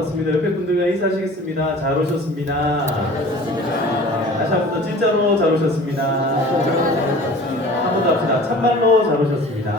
반갑습니다. 옆에 분들과 인사하시겠습니다. 잘 오셨습니다. 다시 한 번 더 진짜로 잘 오셨습니다. 한 번 더 합시다. 참말로 잘 오셨습니다.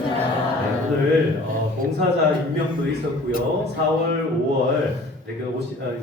네, 오늘 봉사자 임명도 있었고요. 4월, 5월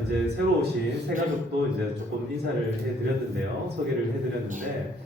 이제 새로 오신 새 가족도 이제 조금 인사를 해드렸는데요. 소개를 해드렸는데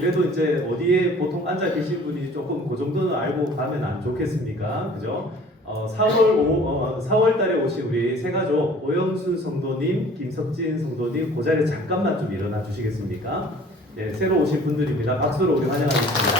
그래도 이제 어디에 보통 앉아 계신 분이 조금 그 정도는 알고 가면 안 좋겠습니까? 그죠? 4월 달에 오신 우리 새 가족 오영순 성도님, 김석진 성도님 그 자리에 잠깐만 좀 일어나 주시겠습니까? 네, 새로 오신 분들입니다. 박수로 우리 환영하겠습니다.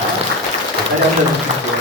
자리 앉아주십시오.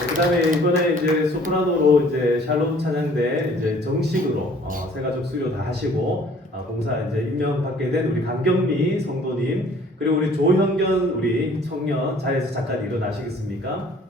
네, 그다음에 이번에 이제 소프라노로 이제 샬롬 찬양대 이제 정식으로 새 가족 수료 다 하시고 봉사 이제 임명받게 된 우리 강경미 성도님 그리고 우리 조현견 우리 청년 자리에서 잠깐 일어나시겠습니까?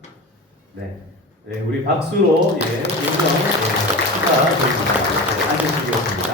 네, 네 우리 박수로 임명 축하드립니다. 앉으시겠습니다.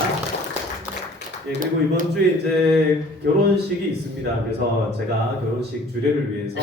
예, 그리고 이번 주에 이제 결혼식이 있습니다. 그래서 제가 결혼식 주례를 위해서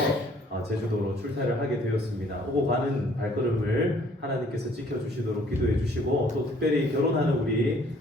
제주도로 출타를 하게 되었습니다. 오고 가는 발걸음을 하나님께서 지켜주시도록 기도해 주시고 또 특별히 결혼하는 우리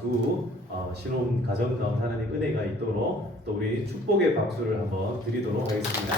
두 신혼 가정 가운데 하나님 은혜가 있도록 또 우리 축복의 박수를 한번 드리도록 하겠습니다.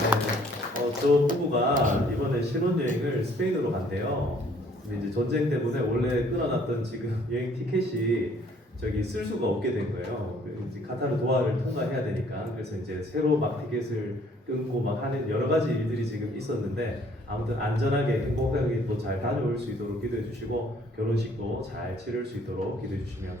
네, 저 부부가 이번에 신혼여행을 스페인으로 간대요. 근데 이제 전쟁 때문에 원래 끊어놨던 지금 여행 티켓이 저기 쓸 수가 없게 된 거예요. 이제 카타르 도하를 통과해야 되니까. 그래서 이제 새로 막 티켓을 끊고 막 하는 여러 가지 일들이 지금 있었는데 아무튼 안전하게 행복하게 또 잘 다녀올 수 있도록 기도해 주시고 결혼식도 잘 치를 수 있도록 기도해 주시면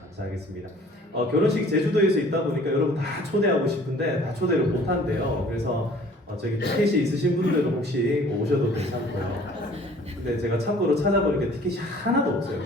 감사하겠습니다. 결혼식 제주도에서 있다 보니까 여러분 다 초대하고 싶은데 다 초대를 못 한대요. 그래서 저기 티켓이 있으신 분들은 혹시 오셔도 괜찮고요. 근데 제가 참고로 찾아보니까 티켓이 하나도 없어요.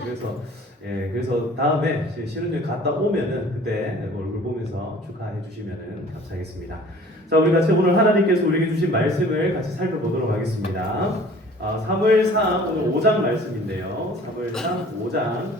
그래서 다음에 신혼여행 갔다 오면은 그때 얼굴 보면서 축하해 주시면은 감사하겠습니다. 자, 우리 같이 오늘 하나님께서 우리에게 주신 말씀을 같이 살펴보도록 하겠습니다. 사무엘상 오늘 5장 말씀인데요. 사무엘상 5장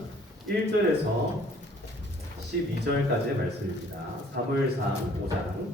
1절에서 12절까지의 말씀입니다. 사무엘상 5장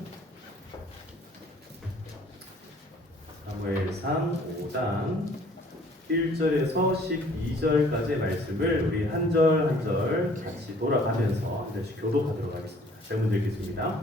1절에서 12절까지의 말씀을 우리 한 절 한 절 같이 돌아가면서 한 절씩 교독하도록 하겠습니다. 제문 드리겠습니다.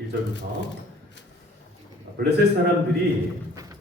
1절부터 블레셋 사람들이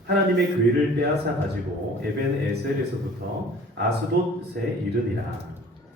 하나님의 교회를 빼앗아 가지고 에벤 에셀에서부터 아스돗에 이르니라.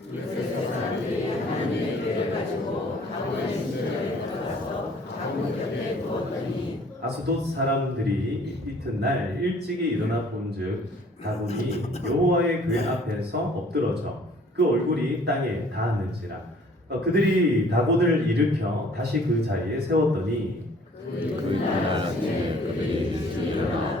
블레셋 사람들이 하나님의 교회를 가지고 다곤의 신전에 들어가서 다곤 곁에 두었더니 아스돗 사람들이 이튿날 일찍이 일어나 본즉 다곤이 여호와의 교회 앞에서 엎드러져 그 얼굴이 땅에 닿았는지라. 그들이 다곤을 일으켜 다시 그 자리에 세웠더니 그 날 아침에 그들이 일찍 일어나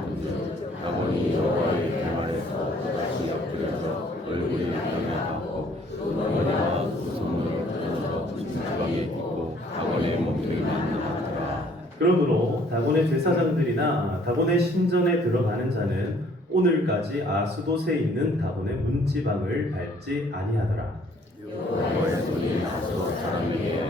본즉 다곤이 여호와의 교회 앞에서 또다시 엎드려져 얼굴이 땅에 닿고 그 머리와 그 손으로 뜯어져 지팡이에 꽂고 다곤의 몸뚱이만 남았더라. 그러므로 다곤의 제사장들이나 다곤의 신전에 들어가는 자는 오늘까지 아스돗에 있는 다곤의 문지방을 밟지 아니하더라. 여호와의 손이 아스돗 사람 위에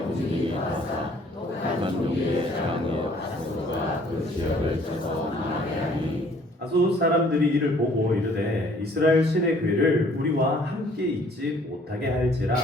움직이니 하사 독한 종기의 재앙이 아스돗과 그 지역을 쳐서 망하게 하니 아스돗 사람들이 이를 보고 이르되 이스라엘 신의 교회를 우리와 함께 있지 못하게 할지라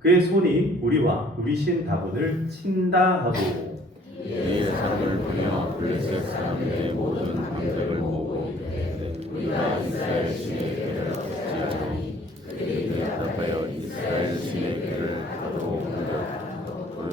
그의 손이 우리와 우리 신 다곤을 친다 하고 이에 사람을 보며 블레셋 사람들의 모든 방백을 보고 이르되 우리가 이스라엘 신의 교회를 없애하니 그들이 대답하여 이스라엘 신의 교회를 하도 공격하고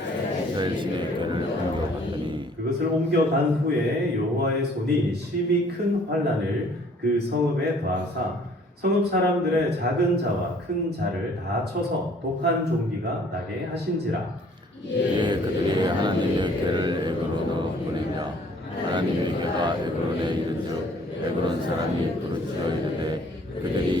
이스라엘 신의 교회를 공격하더니 그것을 옮겨간 후에 여호와의 손이 심히 큰 환난을 그 성읍에 더하사 성읍 사람들의 작은 자와 큰 자를 다 쳐서 독한 좀비가 나게 하신지라. 이에 그들이 하나님의 교회를 에그론으로 보낸다. 하나님의 교회가 에그론에 이른즉 에그론 사람이 부르짖어 이르되 그들이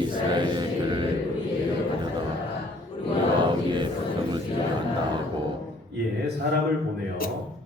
이스라엘의 교회를 우리에게 가져다가 우리와 우리의 백성을 죽이려 한다 하고 이에 사람을 보내어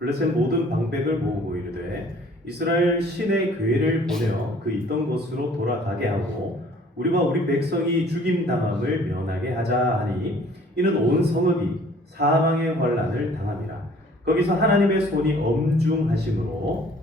블레셋 모든 방백을 모으고 이르되 이스라엘 신의 교회를 보내어 그 있던 곳으로 돌아가게 하고 우리와 우리 백성이 죽임 당함을 면하게 하자 하니 이는 온 성읍이 사망의 환난을 당함이라. 거기서 하나님의 손이 엄중하심으로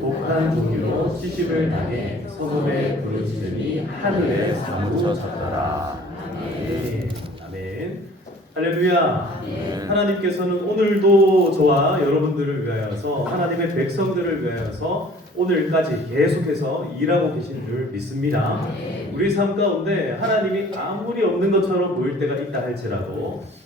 독한 종류로 시집을 당해 성읍에 부르짖으니 하늘에 사무쳤더라. 아멘. 아멘. 할렐루야. 하나님께서는 오늘도 저와 여러분들을 위하여서 하나님의 백성들을 위하여서 오늘까지 계속해서 일하고 계신 줄 믿습니다. 우리 삶 가운데 하나님이 아무리 없는 것처럼 보일 때가 있다 할지라도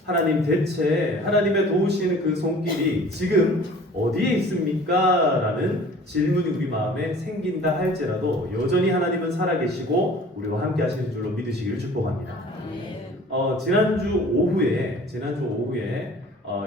하나님 대체 하나님의 도우시는 그 손길이 지금 어디에 있습니까? 라는 질문이 우리 마음에 생긴다 할지라도 여전히 하나님은 살아계시고 우리와 함께 하시는 줄로 믿으시기를 축복합니다. 지난주 오후에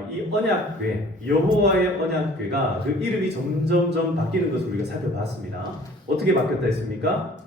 이 언약궤, 여호와의 언약궤가 그 이름이 점점점 바뀌는 것을 우리가 살펴봤습니다. 어떻게 바뀌었다 했습니까?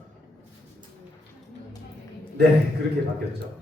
네, 그렇게 바뀌었죠.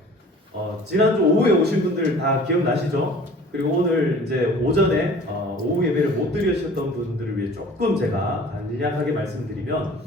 지난주 오후에 오신 분들 다 기억나시죠? 그리고 오늘 이제 오전에 오후 예배를 못 드리셨던 분들을 위해 조금 제가 간략하게 말씀드리면,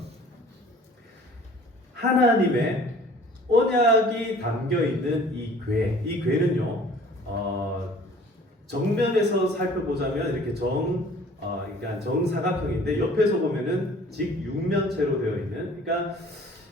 하나님의 언약이 담겨 있는 이 궤는요, 정면에서 살펴보자면 이렇게 그러니까 정사각형인데 옆에서 보면은 직육면체로 되어 있는, 그러니까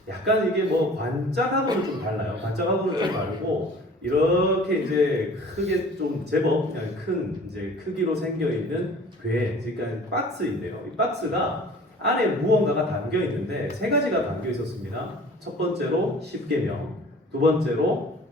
약간 이게 뭐 반짝하고는 좀 달라요. 반짝하고는 좀 다르고 이렇게 이제 크게 좀 제법 큰 이제 크기로 생겨 있는 궤, 그러니까 박스인데요. 이 박스가 안에 무언가가 담겨 있는데 세 가지가 담겨 있었습니다. 첫 번째로 십계명, 두 번째로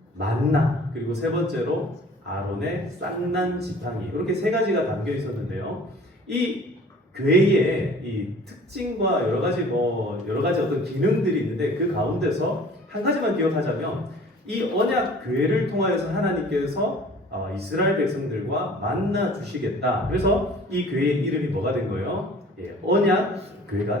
만나, 그리고 세 번째로 아론의 쌍난 지팡이, 이렇게 세 가지가 담겨 있었는데요. 이 궤의 이 특징과 여러 가지 어떤 기능들이 있는데 그 가운데서 한 가지만 기억하자면 이 언약 궤를 통하여서 하나님께서 이스라엘 백성들과 만나 주시겠다. 그래서 이 궤의 이름이 뭐가 된 거예요? 언약 궤가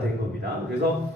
된 겁니다. 그래서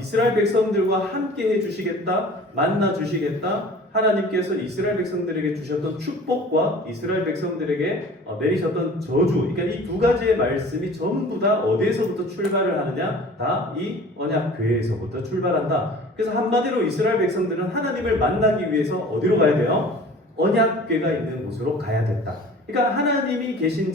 이스라엘 백성들과 함께 해 주시겠다, 만나 주시겠다. 하나님께서 이스라엘 백성들에게 주셨던 축복과 이스라엘 백성들에게 내리셨던 저주, 그러니까 이 두 가지의 말씀이 전부 다 어디에서부터 출발을 하느냐? 다 이 언약 궤에서부터 출발한다. 그래서 한마디로 이스라엘 백성들은 하나님을 만나기 위해서 어디로 가야 돼요? 언약 궤가 있는 곳으로 가야 됐다. 그러니까 하나님이 계신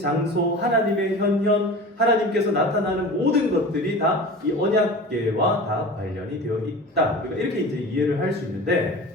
장소, 하나님의 현현, 하나님께서 나타나는 모든 것들이 다 이 언약궤와 다 관련이 되어 있다. 그러니까 이렇게 이제 이해를 할 수 있는데,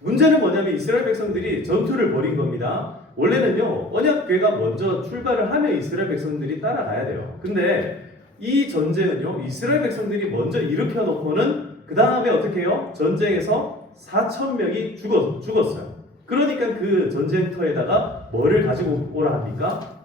문제는 뭐냐면 이스라엘 백성들이 전투를 벌인 겁니다. 원래는요, 언약궤가 먼저 출발을 하면 이스라엘 백성들이 따라가야 돼요. 근데 이 전쟁은요, 이스라엘 백성들이 먼저 일으켜 놓고는 그 다음에 어떻게 해요? 전쟁에서 4,000명이 죽었어요. 그러니까 그 전쟁터에다가 뭐를 가지고 오라 합니까?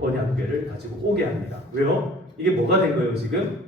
언약궤를 가지고 오게 합니다. 왜요? 이게 뭐가 된 거예요, 지금?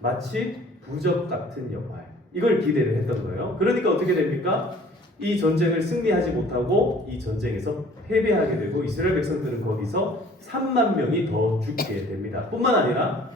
마치 부적 같은 역할. 이걸 기대를 했던 거예요. 그러니까 어떻게 됩니까? 이 전쟁을 승리하지 못하고 이 전쟁에서 패배하게 되고 이스라엘 백성들은 거기서 3만 명이 더 죽게 됩니다. 뿐만 아니라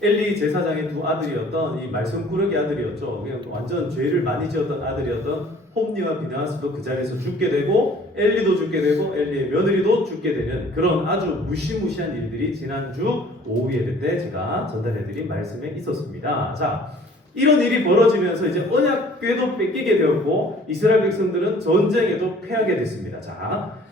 엘리 제사장의 두 아들이었던 이 말썽꾸러기 아들이었죠. 그냥 완전 죄를 많이 지었던 아들이었던 홈니와 비나하스도 그 자리에서 죽게 되고, 엘리도 죽게 되고 엘리의 며느리도 죽게 되는 그런 아주 무시무시한 일들이 지난주 오후 예배 때 제가 전달해드린 말씀에 있었습니다. 자, 이런 일이 벌어지면서 이제 언약궤도 뺏기게 되었고 이스라엘 백성들은 전쟁에도 패하게 됐습니다. 자,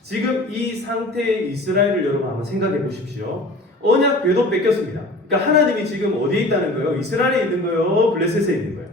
지금 이 상태의 이스라엘을 여러분 한번 생각해 보십시오. 언약궤도 뺏겼습니다. 그러니까 하나님이 지금 어디에 있다는 거예요? 이스라엘에 있는 거예요? 블레셋에 있는 거예요?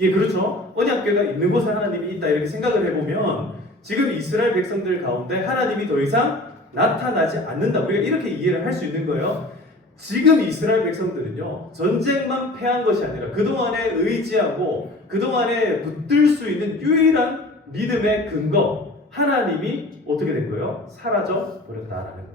예, 그렇죠. 언약궤가 있는 곳에 하나님이 있다 이렇게 생각을 해보면 지금 이스라엘 백성들 가운데 하나님이 더 이상 나타나지 않는다. 우리가 이렇게 이해를 할 수 있는 거예요. 지금 이스라엘 백성들은요, 전쟁만 패한 것이 아니라 그동안에 의지하고 그동안에 붙들 수 있는 유일한 믿음의 근거, 하나님이 어떻게 된 거예요? 사라져 버렸다라는 거예요.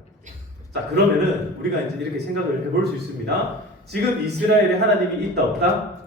자, 그러면은 우리가 이제 이렇게 생각을 해볼 수 있습니다. 지금 이스라엘에 하나님이 있다 없다?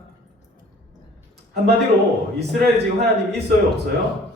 한마디로 이스라엘에 지금 하나님이 있어요 없어요?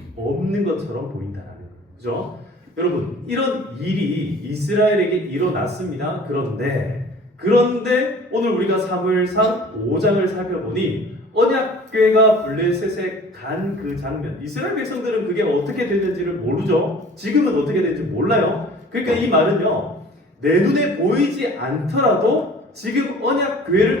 없는 것처럼 보인다라는 거예요. 그죠? 여러분, 이런 일이 이스라엘에게 일어났습니다. 그런데 오늘 우리가 사무엘상 5장을 살펴보니 언약궤가 블레셋에 간 그 장면, 이스라엘 백성들은 그게 어떻게 됐는지를 모르죠. 지금은 어떻게 되는지 몰라요. 그러니까 이 말은요, 내 눈에 보이지 않더라도 지금 언약궤를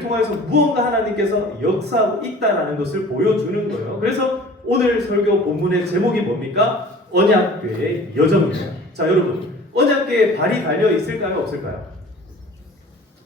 통해서 무언가 하나님께서 역사하고 있다라는 것을 보여주는 거예요. 그래서 오늘 설교 본문의 제목이 뭡니까? 언약궤의 여정입니다. 자, 여러분, 언약궤에 발이 달려 있을까요, 없을까요?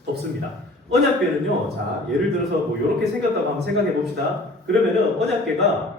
없습니다. 언약궤는요, 자, 예를 들어서 뭐 이렇게 생겼다고 한번 생각해 봅시다. 그러면은 언약궤가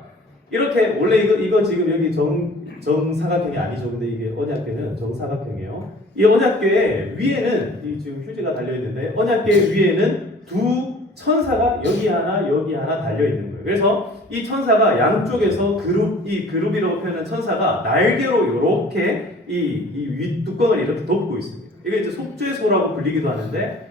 이렇게 원래 이거 지금 여기 정사각형이 아니죠. 근데 이게 언약궤는 정사각형이에요. 이 언약궤 위에는 이 지금 휴지가 달려 있는데 언약궤 위에는 두 천사가 여기 하나 달려 있는 거예요. 그래서 이 천사가 양쪽에서 이 그룹이라고 표현한 천사가 날개로 이렇게 이 윗뚜껑을 이렇게 덮고 있습니다. 이게 이제 속죄소라고 불리기도 하는데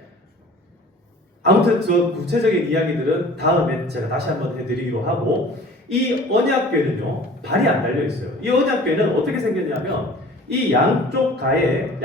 아무튼 저 구체적인 이야기들은 다음에 제가 다시 한번 해드리기로 하고 이 언약궤는요 발이 안 달려 있어요. 이 언약궤는 어떻게 생겼냐면 이 양쪽 가에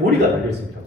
고리가 달려 있습니다.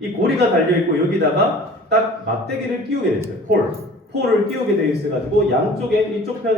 이 고리가 달려 있고 여기다가 딱 막대기를 끼우게 됐어요. 폴을 끼우게 되어 있어가지고 양쪽에 이쪽 편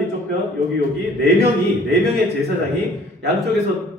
여기 네 명의 제사장이 양쪽에서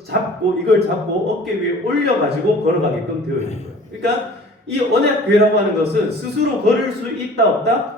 이걸 잡고 어깨 위에 올려가지고 걸어가게끔 되어 있는 거예요. 그러니까 이 언약궤라고 하는 것은 스스로 걸을 수 있다 없다?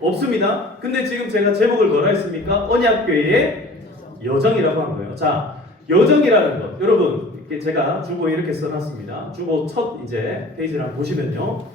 없습니다. 근데 지금 제가 제목을 뭐라 했습니까? 언약궤의 여정이라고 한 거예요. 자, 여정이라는 것 여러분 이렇게 제가 주보에 이렇게 써놨습니다. 주보 첫 이제 페이지를 한번 보시면요.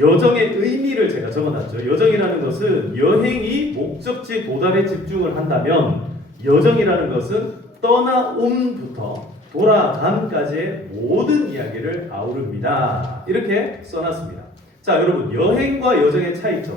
여정의 의미를 제가 적어놨죠. 여정이라는 것은 여행이 목적지 도달에 집중을 한다면 여정이라는 것은 떠나옴부터 돌아감까지의 모든 이야기를 아우릅니다. 이렇게 써놨습니다. 자, 여러분 여행과 여정의 차이점.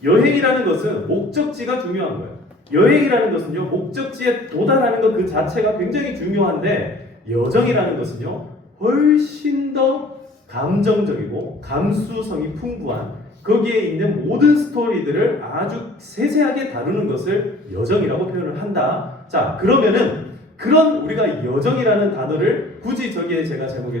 여행이라는 것은 목적지가 중요한 거예요. 여행이라는 것은요 목적지에 도달하는 것 그 자체가 굉장히 중요한데 여정이라는 것은요 훨씬 더 감정적이고 감수성이 풍부한 거기에 있는 모든 스토리들을 아주 세세하게 다루는 것을 여정이라고 표현을 한다. 자, 그러면은 그런 우리가 여정이라는 단어를 굳이 저기에 제가 제목에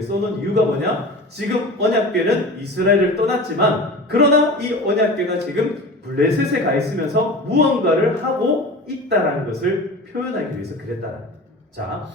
써놓은 이유가 뭐냐? 지금 언약궤는 이스라엘을 떠났지만 그러나 이 언약궤가 지금 블레셋에 가 있으면서 무언가를 하고 있다라는 것을 표현하기 위해서 그랬다라는 거예요. 자,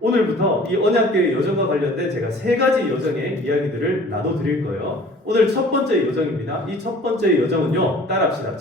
오늘부터 이 언약궤의 여정과 관련된 제가 세 가지 여정의 이야기들을 나눠드릴 거예요. 오늘 첫 번째 여정입니다. 이 첫 번째 여정은요, 따라합시다.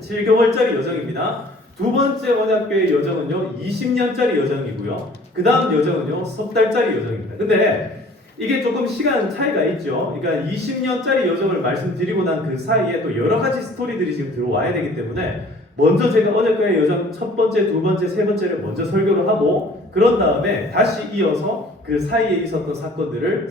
7개월짜리 여정입니다. 두 번째 언약궤의 여정은요, 20년짜리 여정이고요. 그 다음 여정은요, 석 달짜리 여정입니다. 근데 이게 조금 시간 차이가 있죠. 그러니까 20년짜리 여정을 말씀드리고 난 그 사이에 또 여러 가지 스토리들이 지금 들어와야 되기 때문에 먼저 제가 언약궤의 여정 첫 번째, 두 번째, 세 번째를 먼저 설교를 하고 그런 다음에 다시 이어서 그 사이에 있었던 사건들을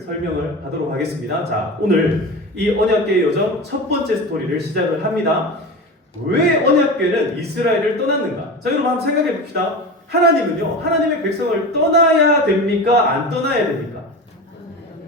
설명을 하도록 하겠습니다. 자, 오늘 이 언약궤의 여정 첫 번째 스토리를 시작을 합니다. 왜 언약궤는 이스라엘을 떠났는가? 자, 여러분 한번 생각해 봅시다. 하나님은요, 하나님의 백성을 떠나야 됩니까? 안 떠나야 됩니까?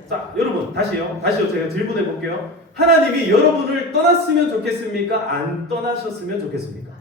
자, 여러분 다시요 제가 질문해 볼게요. 하나님이 여러분을 떠났으면 좋겠습니까? 안 떠나셨으면 좋겠습니까?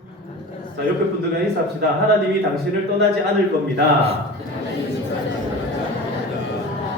자, 옆에 분들과 인사합시다. 하나님이 당신을 떠나지 않을 겁니다.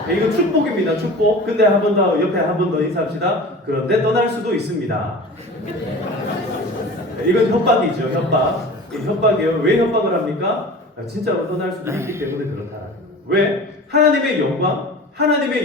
네, 이거 축복입니다. 축복. 근데 한 번 더 옆에 한 번 더 인사합시다. 그런데 떠날 수도 있습니다. 네, 이건 협박이죠. 협박이에요. 왜 협박을 합니까? 진짜로 떠날 수도 있기 때문에 그렇다. 왜? 하나님의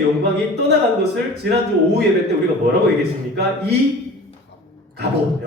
영광이 떠나간 것을 지난주 오후 예배 때 우리가 뭐라고 얘기했습니까? 이 갑옷.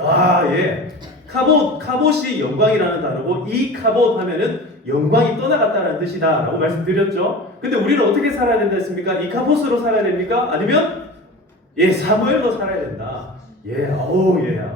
갑옷이 영광이라는 단어고 이 갑옷 하면은 영광이 떠나갔다는 뜻이다 라고 말씀드렸죠. 근데 우리는 어떻게 살아야 된다 했습니까? 이 갑옷으로 살아야 됩니까? 아니면 사무엘로 살아야 된다.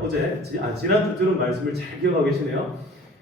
어제 지난주 들은 말씀을 잘 기억하고 계시네요.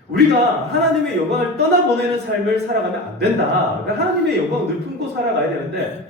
우리가 하나님의 영광을 떠나보내는 삶을 살아가면 안 된다. 그러니까 하나님의 영광을 늘 품고 살아가야 되는데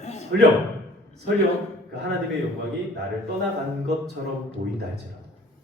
설령 그 하나님의 영광이 나를 떠나간 것처럼 보인다 할지라도,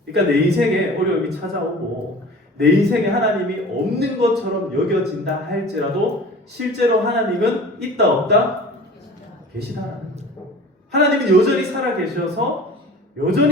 그러니까 내 인생에 어려움이 찾아오고 내 인생에 하나님이 없는 것처럼 여겨진다 할지라도 실제로 하나님은 있다 없다? 계시다라는 거예요. 하나님은 여전히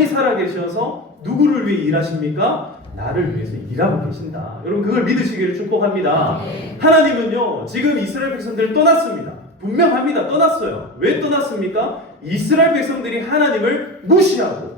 살아계셔서 누구를 위해 일하십니까? 나를 위해서 일하고 계신다. 여러분 그걸 믿으시기를 축복합니다. 하나님은요 지금 이스라엘 백성들을 떠났습니다. 분명합니다. 떠났어요. 왜 떠났습니까? 이스라엘 백성들이 하나님을 무시하고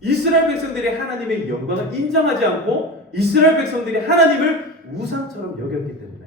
이스라엘 백성들이 하나님의 영광을 인정하지 않고 이스라엘 백성들이 하나님을 우상처럼 여겼기 때문에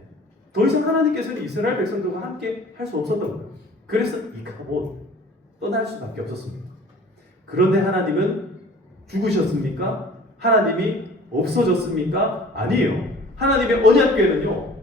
더 이상 하나님께서는 이스라엘 백성들과 함께 할 수 없었던 거예요. 그래서 이 갑옷 떠날 수밖에 없었습니다. 그런데 하나님은 죽으셨습니까? 하나님이 없어졌습니까? 아니에요. 하나님의 언약궤는요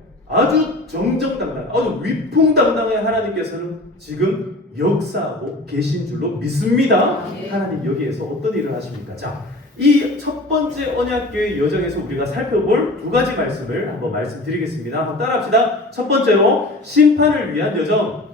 아주 정정당당, 아주 위풍당당한 하나님께서는 지금 역사하고 계신 줄로 믿습니다. 하나님 여기에서 어떤 일을 하십니까? 자, 이 첫 번째 언약궤의 여정에서 우리가 살펴볼 두 가지 말씀을 한번 말씀드리겠습니다. 한번 따라합시다. 첫 번째로 심판을 위한 여정.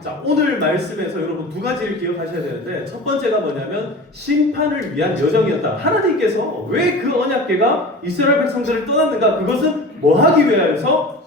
자, 오늘 말씀에서 여러분 두 가지를 기억하셔야 되는데, 첫 번째가 뭐냐면 심판을 위한 여정이었다. 하나님께서 왜 그 언약궤가 이스라엘 백성들을 떠났는가? 그것은 뭐 하기 위하여서?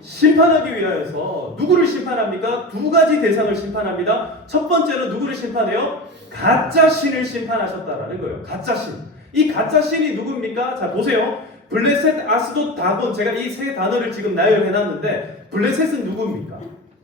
심판하기 위하여서. 누구를 심판합니까? 두 가지 대상을 심판합니다. 첫 번째는 누구를 심판해요? 가짜 신을 심판하셨다라는 거예요. 가짜 신. 이 가짜 신이 누굽니까? 자, 보세요. 블레셋, 아스돗, 다곤. 제가 이 세 단어를 지금 나열해놨는데, 블레셋은 누굽니까?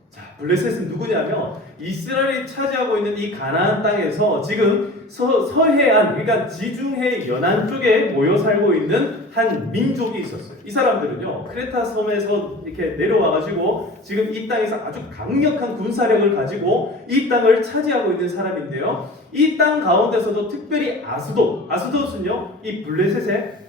자, 블레셋은 누구냐면 이스라엘이 차지하고 있는 이 가나안 땅에서 지금 서해안, 그러니까 지중해 연안 쪽에 모여 살고 있는 한 민족이 있었어요. 이 사람들은요, 크레타 섬에서 이렇게 내려와가지고 지금 이 땅에서 아주 강력한 군사력을 가지고 이 땅을 차지하고 있는 사람인데요. 이 땅 가운데서도 특별히 아스돗은요, 이 블레셋의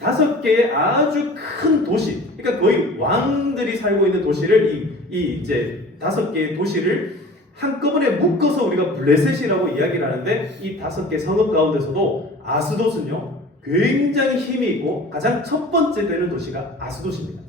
5개의 아주 큰 도시, 그러니까 거의 왕들이 살고 있는 도시를 이제 5개의 도시를 한꺼번에 묶어서 우리가 블레셋이라고 이야기를 하는데, 이 5개 성읍 가운데서도 아스돗은요 굉장히 힘이 있고 가장 첫 번째 되는 도시가 아스돗입니다.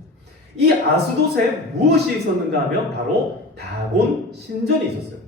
이 아스돗에 무엇이 있었는가 하면 바로 다곤 신전이 있었어요.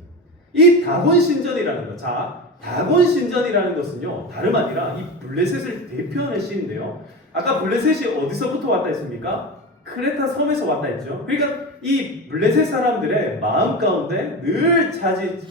이 다곤 신전이라는 것, 자, 다곤 신전이라는 것은요 다름 아니라 이 블레셋을 대표하는 시인데요. 아까 블레셋이 어디서부터 왔다 했습니까? 크레타 섬에서 왔다 했죠. 그러니까 이 블레셋 사람들의 마음 가운데 늘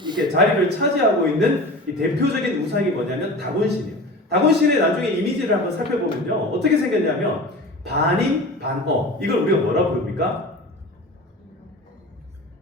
이렇게 자리를 차지하고 있는 이 대표적인 우상이 뭐냐면 다곤신이에요. 다곤신의 나중에 이미지를 한번 살펴보면요, 어떻게 생겼냐면 반인 반어. 이걸 우리가 뭐라 부릅니까?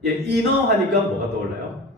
예, 인어 하니까 뭐가 떠올라요?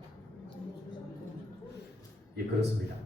예, 그렇습니다.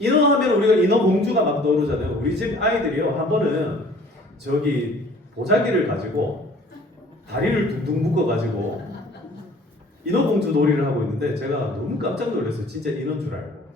인어 하면 우리가 인어 공주가 막 떠오르잖아요. 우리 집 아이들이요, 한 번은 저기 보자기를 가지고 다리를 둥둥 묶어가지고 인어공주 놀이를 하고 있는데, 제가 너무 깜짝 놀랐어요. 진짜 인어인 줄 알고.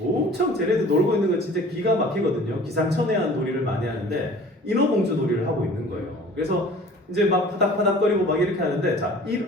엄청 쟤네들 놀고 있는 건 진짜 기가 막히거든요. 기상천외한 놀이를 많이 하는데 인어공주 놀이를 하고 있는 거예요. 그래서 이제 막 파닥파닥거리고 막 이렇게 하는데, 자, 이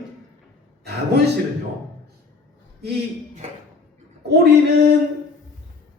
다곤씨는요, 이 꼬리는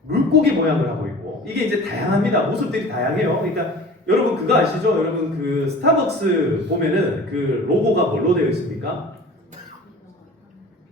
물고기 모양을 하고 있고, 이게 이제 다양합니다. 모습들이 다양해요. 그러니까 여러분 그거 아시죠? 여러분 그 스타벅스 보면은 그 로고가 뭘로 되어 있습니까?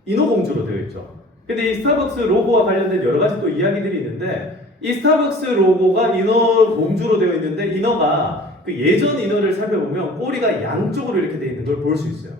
인어공주로 되어 있죠. 근데 이 스타벅스 로고와 관련된 여러 가지 또 이야기들이 있는데, 이 스타벅스 로고가 인어공주로 되어 있는데, 인어가 그 예전 인어를 살펴보면 꼬리가 양쪽으로 이렇게 되어 있는 걸 볼 수 있어요.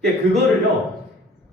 그러니까 그거를요,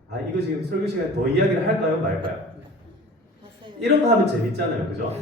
아, 이거 지금 설교 시간에 더 이야기를 할까요 말까요? 이런 거 하면 재밌잖아요, 그죠?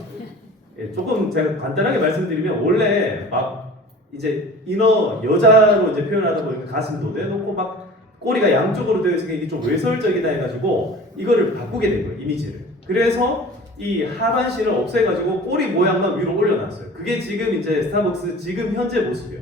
예, 조금 제가 간단하게 말씀드리면, 원래 막 이제 인어 여자로 이제 표현하다 보니까 가슴도 내놓고 막 꼬리가 양쪽으로 되어 있으니까 이게 좀 외설적이다 해가지고 이거를 바꾸게 된 거예요, 이미지를. 그래서 이 하반신을 없애가지고 꼬리 모양만 위로 올려놨어요. 그게 지금 이제 스타벅스 지금 현재 모습이에요.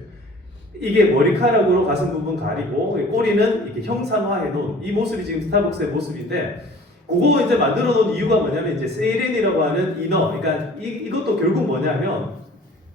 이게 머리카락으로 가슴 부분 가리고 꼬리는 이렇게 형상화해 놓은 이 모습이 지금 스타벅스의 모습인데, 그거 이제 만들어 놓은 이유가 뭐냐면 이제 세이렌이라고 하는 인어, 그러니까 이것도 결국 뭐냐면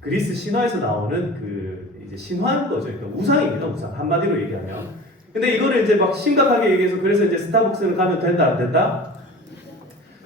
그리스 신화에서 나오는 그 이제 신화인 거죠. 그러니까 우상입니다, 우상. 한마디로 얘기하면. 근데 이거를 이제 막 심각하게 얘기해서, 그래서 이제 스타벅스는 가면 된다 안 된다?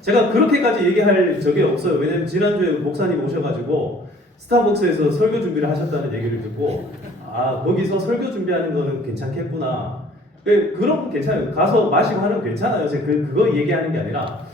제가 그렇게까지 얘기할 적이 없어요. 왜냐면 지난주에 목사님 오셔가지고 스타벅스에서 설교 준비를 하셨다는 얘기를 듣고, 아, 거기서 설교 준비하는 거는 괜찮겠구나. 그런 거 괜찮아요. 가서 마시고 하는 거 괜찮아요. 제가 그거 얘기하는 게 아니라,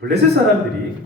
블레셋 사람들이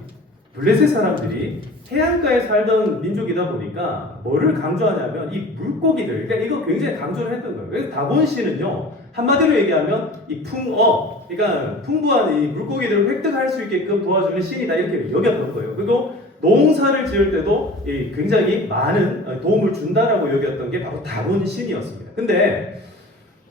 해안가에 살던 민족이다 보니까 뭐를 강조하냐면 이 물고기들, 그러니까 이거 굉장히 강조를 했던 거예요. 그래서 다곤씨는요, 한마디로 얘기하면 이 풍어, 그러니까 풍부한 이 물고기들을 획득할 수 있게끔 도와주는 신이다, 이렇게 여겼던 거예요. 그리고 농사를 지을 때도 굉장히 많은 도움을 준다라고 여겼던 게 바로 다곤신이었습니다. 근데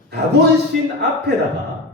다곤신 앞에다가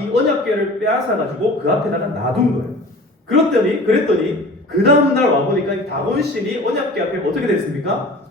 이 언약궤를 빼앗아 가지고 그 앞에다가 놔둔 거예요. 그랬더니 그 다음날 와보니까 이 다곤신이 언약궤 앞에 어떻게 됐습니까?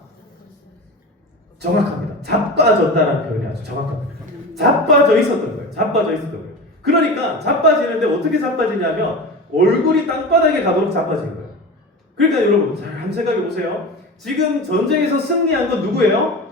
정확합니다. 자빠졌다는 표현이 아주 정확합니다. 자빠져 있었던 거예요. 그러니까 자빠지는데 어떻게 자빠지냐면 얼굴이 땅바닥에 가도록 자빠진 거예요. 그러니까 여러분 잘 한번 생각해 보세요. 지금 전쟁에서 승리한 건 누구예요?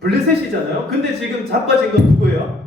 블레셋이잖아요. 근데 지금 자빠진 건 누구예요?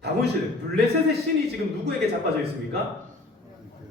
다곤신. 블레셋의 신이 지금 누구에게 자빠져 있습니까?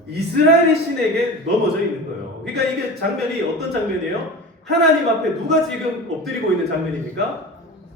이스라엘의 신에게 넘어져 있는 거예요. 그러니까 이게 장면이 어떤 장면이에요? 하나님 앞에 누가 지금 엎드리고 있는 장면입니까?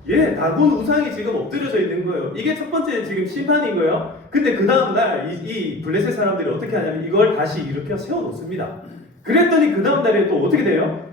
예, 다곤 우상이 지금 엎드려져 있는 거예요. 이게 첫 번째 지금 심판인 거예요. 근데 그 다음날 이 블레셋 사람들이 어떻게 하냐면 이걸 다시 일으켜 세워놓습니다. 그랬더니 그 다음날에 또 어떻게 돼요?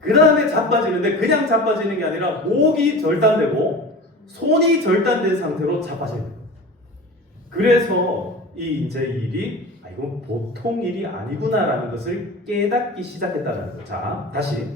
그 다음에 자빠지는데 그냥 자빠지는 게 아니라 목이 절단되고 손이 절단된 상태로 자빠져요. 그래서 이 이제 일이 이건 보통 일이 아니구나라는 것을 깨닫기 시작했다는 거죠. 자, 다시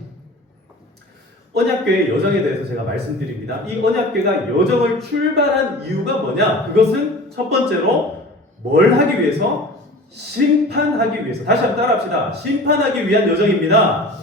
언약궤의 여정에 대해서 제가 말씀드립니다. 이 언약궤가 여정을 출발한 이유가 뭐냐? 그것은 첫 번째로 뭘 하기 위해서? 심판하기 위해서. 다시 한번 따라합시다. 심판하기 위한 여정입니다.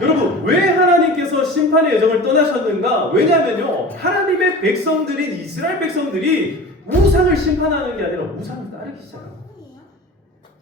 여러분, 왜 하나님께서 심판의 여정을 떠나셨는가? 왜냐면요, 하나님의 백성들인 이스라엘 백성들이 우상을 심판하는 게 아니라 우상을 따르기 시작합니다.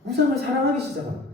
우상을 사랑하기 시작합니다.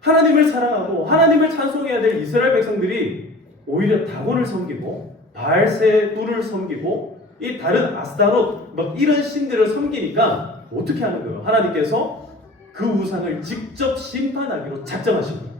하나님을 사랑하고 하나님을 찬송해야 될 이스라엘 백성들이 오히려 다곤을 섬기고 바알세불을 섬기고 이 다른 아스타롯 막 이런 신들을 섬기니까 어떻게 하는 거예요? 하나님께서 그 우상을 직접 심판하기로 작정하십니다.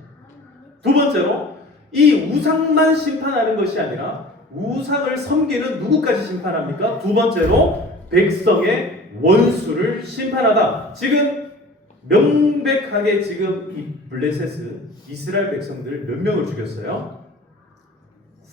두 번째로 이 우상만 심판하는 것이 아니라 우상을 섬기는 누구까지 심판합니까? 두 번째로 백성의 원수를 심판하다. 지금 명백하게 지금 이 블레셋은 이스라엘 백성들을 몇 명을 죽였어요?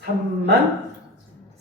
3만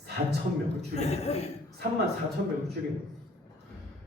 4천 명을 죽인 거예요. 3만 4천 명을 죽인 거예요.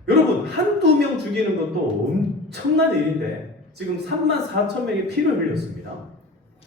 여러분, 한두 명 죽이는 것도 엄청난 일인데 지금 3만 4천 명의 피를 흘렸습니다.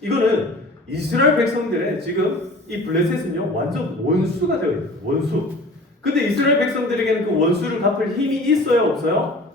이거는 이스라엘 백성들의 지금 이 블레셋은요 완전 원수가 되어 있어요. 원수. 근데 이스라엘 백성들에게는 그 원수를 갚을 힘이 있어요, 없어요?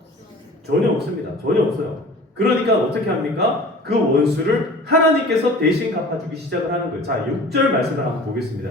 전혀 없습니다. 전혀 없어요. 그러니까 어떻게 합니까? 그 원수를 하나님께서 대신 갚아주기 시작을 하는 거예요. 자, 6절 말씀을 한번 보겠습니다.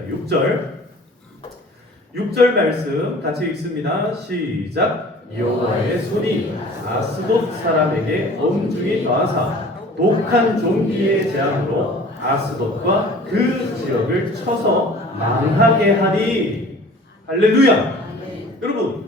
6절 말씀 같이 읽습니다. 시작. 여호와의 손이 아스돗 사람에게 엄중히 더하사 독한 종기의 재앙으로 아스돗과 그 지역을 쳐서 망하게 하니. 할렐루야. 여러분,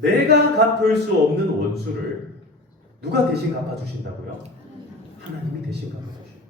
내가 갚을 수 없는 원수를 누가 대신 갚아주신다고요? 하나님이 대신 갚아주셔요.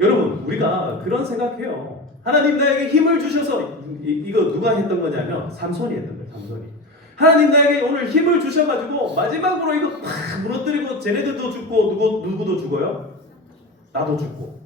여러분, 우리가 그런 생각해요. 하나님 나에게 힘을 주셔서 이거 누가 했던 거냐면 삼손이 했던 거예요. 삼손이. 하나님 나에게 오늘 힘을 주셔가지고 마지막으로 이거 팍 무너뜨리고 쟤네들도 죽고 누구도 죽어요? 나도 죽고.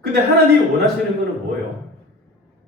근데 하나님이 원하시는 거는 뭐예요?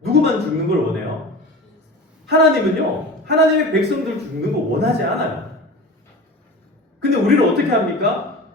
누구만 죽는 걸 원해요? 하나님은요, 하나님의 백성들 죽는 거 원하지 않아요. 근데 우리는 어떻게 합니까?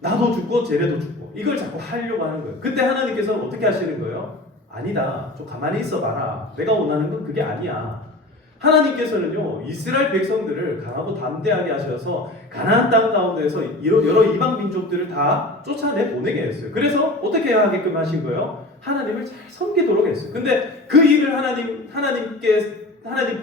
나도 죽고 쟤네도 죽고 이걸 자꾸 하려고 하는 거예요. 근데 하나님께서 어떻게 하시는 거예요? 아니다. 좀 가만히 있어 봐라. 내가 원하는 건 그게 아니야. 하나님께서는요, 이스라엘 백성들을 강하고 담대하게 하셔서 가나안 땅 가운데서 여러 이방 민족들을 다 쫓아내 보내게 했어요. 그래서 어떻게 하게끔 하신 거예요? 하나님을 잘 섬기도록 했어요. 근데 그 일을 하나님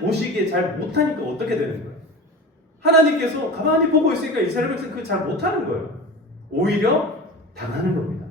보시기에 잘 못하니까 어떻게 되는 거예요? 하나님께서 가만히 보고 있으니까 이스라엘 백성 그거 잘 못하는 거예요. 오히려 당하는 겁니다.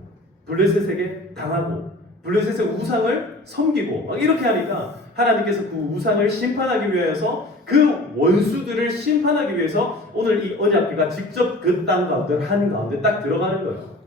블레셋에게 당하고 블레셋의 우상을 섬기고 이렇게 하니까 하나님께서 그 우상을 심판하기 위해서 그 원수들을 심판하기 위해서 오늘 이 언약궤가 직접 그 땅 가운데 한가운데 딱 들어가는 거예요.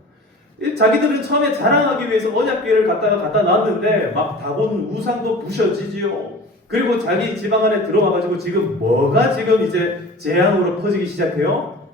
자기들은 처음에 자랑하기 위해서 언약궤를 갖다 놨는데 막 다본 우상도 부셔지지요. 그리고 자기 지방 안에 들어와가지고 지금 뭐가 지금 이제 재앙으로 퍼지기 시작해요?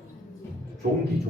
종기.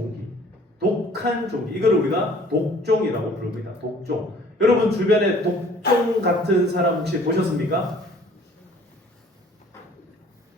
독한 종기. 이걸 우리가 독종이라고 부릅니다. 독종. 여러분 주변에 독종 같은 사람 혹시 보셨습니까?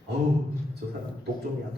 어우, 저 사람 독종이야.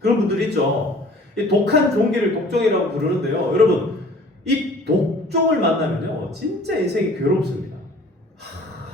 그런 분들 있죠. 이 독한 종기를 독종이라고 부르는데요. 여러분, 이 독종을 만나면요, 진짜 인생이 괴롭습니다.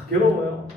괴로워요.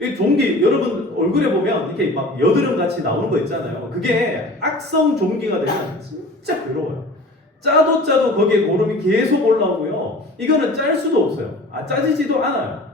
이 종기, 여러분 얼굴에 보면 이렇게 막 여드름 같이 나오는 거 있잖아요. 그게 악성 종기가 되면 진짜 괴로워요. 짜도 거기에 고름이 계속 올라오고요. 이거는 짤 수도 없어요. 짜지지도 않아요.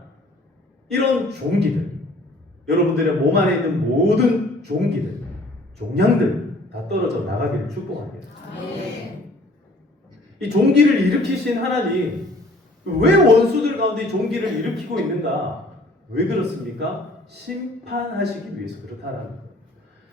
이런 종기들, 여러분들의 몸 안에 있는 모든 종기들, 종양들 다 떨어져 나가기를 축복합니다. 이 종기를 일으키신 하나님, 왜 원수들 가운데 종기를 일으키고 있는가? 왜 그렇습니까? 심판하시기 위해서 그렇다라는 거예요.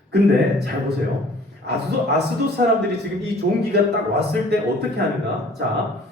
근데 잘 보세요. 아스돗 사람들이 지금 이 종기가 딱 왔을 때 어떻게 하는가? 자,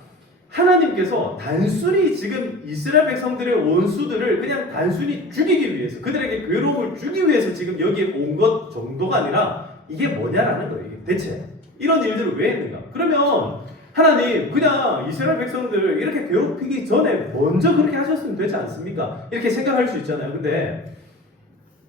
하나님께서 단순히 지금 이스라엘 백성들의 원수들을 그냥 단순히 죽이기 위해서, 그들에게 괴로움을 주기 위해서 지금 여기에 온 것 정도가 아니라 이게 뭐냐라는 거예요. 이게 대체 이런 일들을 왜 했는가? 그러면 하나님 그냥 이스라엘 백성들 이렇게 괴롭히기 전에 먼저 그렇게 하셨으면 되지 않습니까? 이렇게 생각할 수 있잖아요. 근데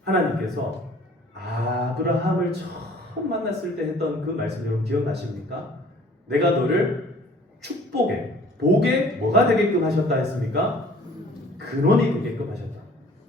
하나님께서 아브라함을 처음 만났을 때 했던 그 말씀 여러분 기억나십니까? 내가 너를 축복에, 복에 뭐가 되게끔 하셨다 했습니까? 근원이 되게끔 하셨다.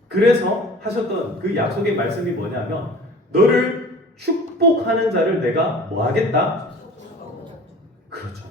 그래서 하셨던 그 약속의 말씀이 뭐냐면 너를 축복하는 자를 내가 뭐 하겠다? 그렇죠.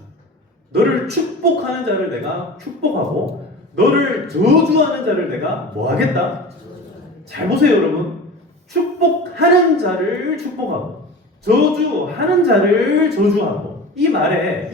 너를 축복하는 자를 내가 축복하고 너를 저주하는 자를 내가 뭐 하겠다? 잘 보세요 여러분. 축복하는 자를 축복하고 저주하는 자를 저주하고 이 말에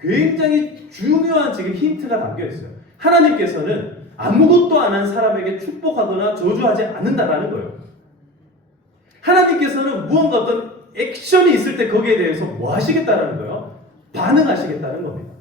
굉장히 중요한 지금 힌트가 담겨 있어요. 하나님께서는 아무것도 안 한 사람에게 축복하거나 저주하지 않는다라는 거예요. 하나님께서는 무언가 어떤 액션이 있을 때 거기에 대해서 뭐 하시겠다라는 거예요? 반응하시겠다는 겁니다.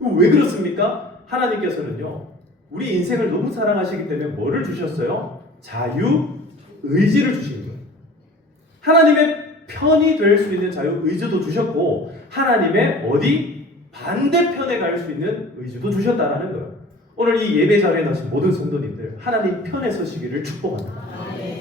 왜 그렇습니까? 하나님께서는요, 우리 인생을 너무 사랑하시기 때문에 뭐를 주셨어요? 자유의지를 주신 거예요. 하나님의 편이 될 수 있는 자유의지도 주셨고 하나님의 어디? 반대편에 갈 수 있는 의지도 주셨다라는 거예요. 오늘 이 예배 자리에 나신 모든 성도님들 하나님 편에 서시기를 축복합니다.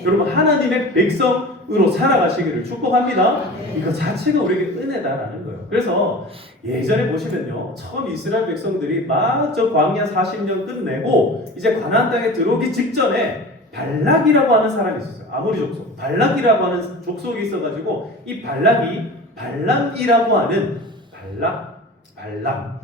여러분 하나님의 백성으로 살아가시기를 축복합니다. 이거 자체가 우리에게 은혜다라는 거예요. 그래서 예전에 보시면요, 처음 이스라엘 백성들이 막 저 광야 40년 끝내고 이제 가나안 땅에 들어오기 직전에 발락이라고 하는 사람이 있었어요. 아모리 족속 발락이라고 하는 족속이 있어가지고 이 발락이 발람이라고 하는 발람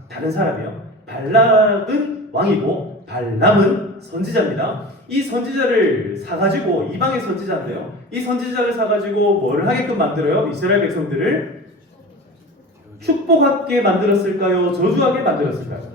다른 사람이요. 발락은 왕이고 발람은 선지자입니다. 이 선지자를 사가지고 이방의 선지자인데요. 이 선지자를 사가지고 뭐를 하게끔 만들어요? 이스라엘 백성들을 축복하게 만들었을까요? 저주하게 만들었을까요?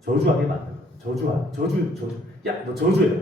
저주하게 만들어. 저주. 야, 너 저주해라.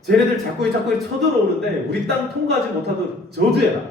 쟤네들 자꾸 쳐들어오는데 우리 땅 통과하지 못하도록 저주해라.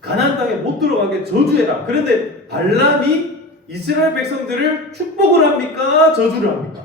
가나안 땅에 못 들어가게 저주해라. 그런데 발람이 이스라엘 백성들을 축복을 합니까? 저주를 합니까?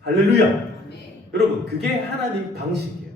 할렐루야. 여러분 그게 하나님 방식이에요.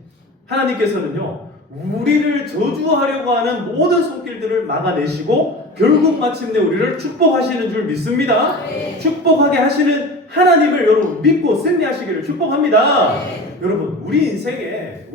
하나님께서는요 우리를 저주하려고 하는 모든 손길들을 막아내시고 결국 마침내 우리를 축복하시는 줄 믿습니다. 축복하게 하시는 하나님을 여러분 믿고 승리하시기를 축복합니다. 여러분 우리 인생에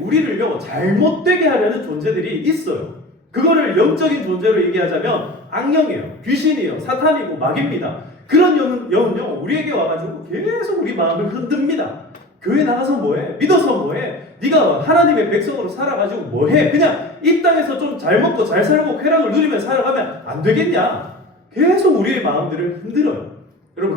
우리를요 잘못되게 하려는 존재들이 있어요. 그거를 영적인 존재로 얘기하자면 악령이에요, 귀신이에요, 사탄이고 마귀입니다. 그런 영은요 우리에게 와가지고 계속 우리 마음을 흔듭니다. 교회 나가서 뭐해? 믿어서 뭐해? 네가 하나님의 백성으로 살아가지고 뭐해? 그냥 이 땅에서 좀 잘 먹고 잘 살고 쾌락을 누리며 살아가면 안 되겠냐? 계속 우리의 마음들을 흔들어요. 여러분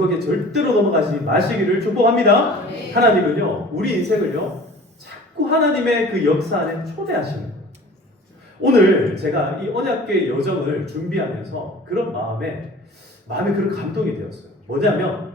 거기에 절대로 넘어가지 마시기를 축복합니다. 하나님은요 우리 인생을요 자꾸 하나님의 그 역사 안에 초대하시는 거예요. 오늘 제가 이 언약궤 여정을 준비하면서 그런 마음에 그런 감동이 되었어요. 뭐냐면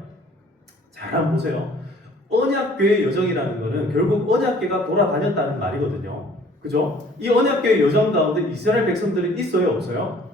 잘 한번 보세요. 언약궤 여정이라는 거는 결국 언약궤가 돌아다녔다는 말이거든요. 그죠? 이 언약궤 여정 가운데 이스라엘 백성들이 있어요, 없어요?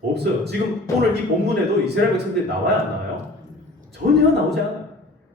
없어요. 지금 오늘 이 본문에도 이스라엘 백성들이 나와요, 안 나와요? 전혀 나오지 않아요.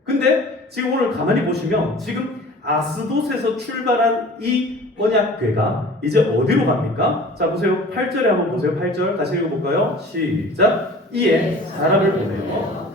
근데 지금 오늘 가만히 보시면 지금 아스돗에서 출발한 이 언약궤가 이제 어디로 갑니까? 자 보세요. 8절에 한번 보세요. 8절 같이 읽어볼까요? 시작. 이에 사람을 보내어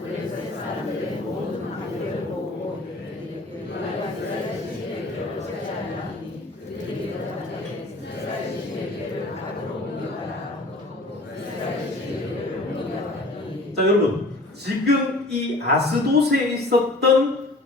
자 여러분 지금 이 아스돗에 있었던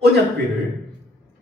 언약궤를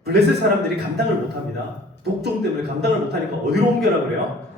블레셋 사람들이 감당을 못합니다. 독종 때문에 감당을 못하니까 어디로 옮겨라 그래요?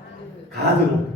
가드로.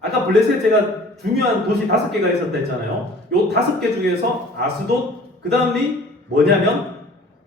아까 블레셋 제가 중요한 도시 5개가 있었다 했잖아요. 요 5개 중에서 아스돗 그 다음이 뭐냐면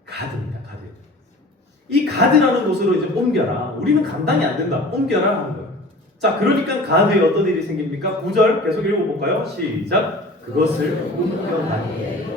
가드입니다. 가드. 이 가드라는 곳으로 이제 옮겨라. 우리는 감당이 안 된다. 옮겨라 하는 거예요. 자, 그러니까 가드에 어떤 일이 생깁니까? 9절 계속 읽어볼까요? 시작. 그것을 운명하니.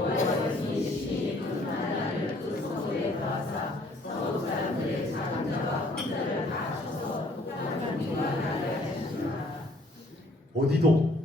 어디도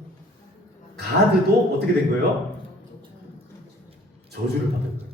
가드도 어떻게 된 거예요? 저주를 받은 거예요.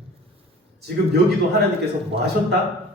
지금 여기도 하나님께서 뭐 하셨다?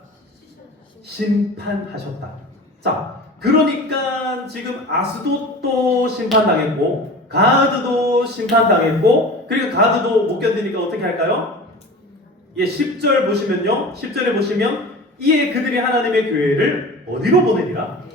심판하셨다. 자, 그러니까 지금 아스돗도 심판당했고 가드도 심판당했고 그리고 가드도 못 견디니까 어떻게 할까요? 예, 10절 보시면요. 10절에 보시면 이에 그들이 하나님의 교회를 어디로 보내니라?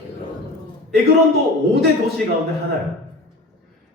에그론도 5대 도시 가운데 하나예요.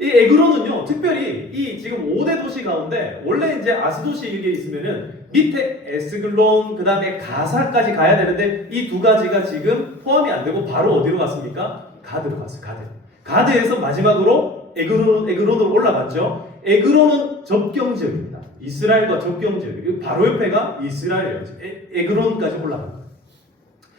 이 에그론은요, 특별히 이 지금 5대 도시 가운데 원래 이제 아스도시 이게 있으면은 밑에 에스글론 그 다음에 가사까지 가야 되는데 이 두 가지가 지금 포함이 안 되고 바로 어디로 갔습니까? 가드로 갔어요. 가드에서 마지막으로 에그론으로 올라갔죠. 에그론은 접경 지역입니다. 이스라엘과 접경 지역이에요. 바로 옆에가 이스라엘이에요. 에그론까지 올라간 거예요.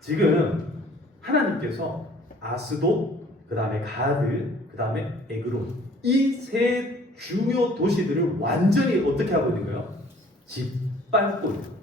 지금 하나님께서 아스돗, 그 다음에 가드, 그 다음에 에그론 이 세 중요 도시들을 완전히 어떻게 하고 있는 거예요? 짓밟고 있는 거예요.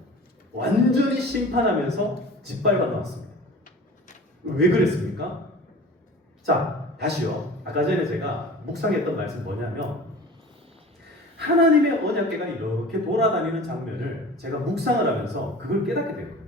완전히 심판하면서 짓밟아 나왔습니다. 왜 그랬습니까? 자, 다시요. 아까 전에 제가 묵상했던 말씀 뭐냐면 하나님의 언약궤가 이렇게 돌아다니는 장면을 제가 묵상을 하면서 그걸 깨닫게 된 거예요.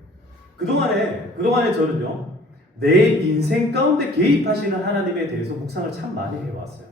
그동안에 저는요, 내 인생 가운데 개입하시는 하나님에 대해서 묵상을 참 많이 해왔어요.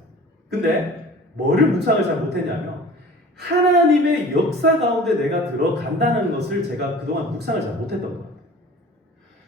근데 뭐를 묵상을 잘 못했냐면 하나님의 역사 가운데 내가 들어간다는 것을 제가 그동안 묵상을 잘 못했던 것 같아요.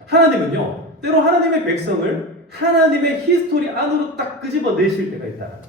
하나님은요, 때로 하나님의 백성을 하나님의 히스토리 안으로 딱 끄집어 내실 때가 있다.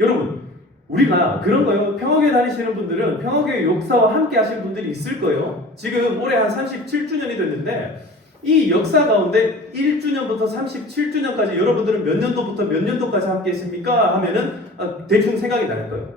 여러분, 우리가 그런 거예요. 평화교회 다니시는 분들은 평화교회 역사와 함께 하신 분들이 있을 거예요. 지금 올해 한 37주년이 됐는데 이 역사 가운데 1주년부터 37주년까지 여러분들은 몇 년도부터 몇 년도까지 함께 했습니까? 하면은 대충 생각이 날 거예요.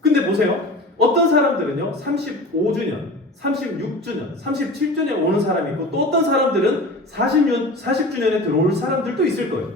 근데 보세요. 어떤 사람들은요, 35주년, 36주년, 37주년에 오는 사람이 있고 또 어떤 사람들은 40주년에 들어올 사람들도 있을 거예요.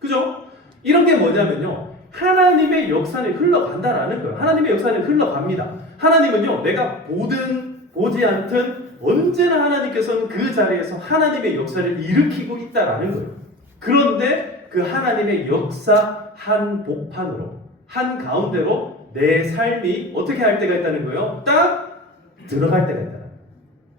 그죠? 이런 게 뭐냐면요, 하나님의 역사는 흘러간다라는 거예요. 하나님의 역사는 흘러갑니다. 하나님은요, 내가 보든 보지 않든 언제나 하나님께서는 그 자리에서 하나님의 역사를 일으키고 있다라는 거예요. 그런데 그 하나님의 역사 한 복판으로, 한 가운데로 내 삶이 어떻게 할 때가 있다는 거예요? 딱 들어갈 때가 있다는 거예요.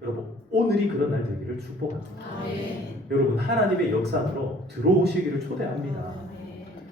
여러분, 오늘이 그런 날 되기를 축복합니다. 여러분, 하나님의 역사 안으로 들어오시기를 초대합니다.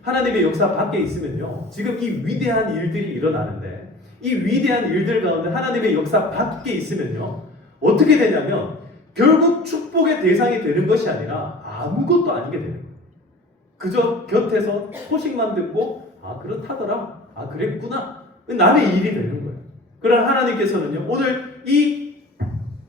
하나님의 역사 밖에 있으면요, 지금 이 위대한 일들이 일어나는데 이 위대한 일들 가운데 하나님의 역사 밖에 있으면요, 어떻게 되냐면 결국 축복의 대상이 되는 것이 아니라 아무것도 아니게 되는 거예요. 그저 곁에서 소식만 듣고 그렇다더라, 그랬구나, 남의 일이 되는 거예요. 그러나 하나님께서는요, 오늘 이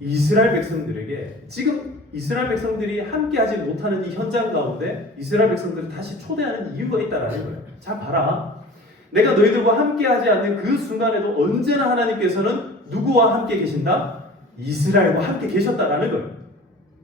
이스라엘 백성들에게 지금 이스라엘 백성들이 함께하지 못하는 이 현장 가운데 이스라엘 백성들을 다시 초대하는 이유가 있다라는 거예요. 자, 봐라. 내가 너희들과 함께하지 않는 그 순간에도 언제나 하나님께서는 누구와 함께 계신다? 이스라엘과 함께 계셨다라는 거예요.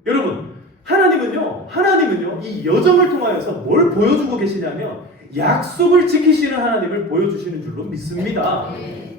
여러분, 하나님은요 이 여정을 통하여서 뭘 보여주고 계시냐면 약속을 지키시는 하나님을 보여주시는 줄로 믿습니다.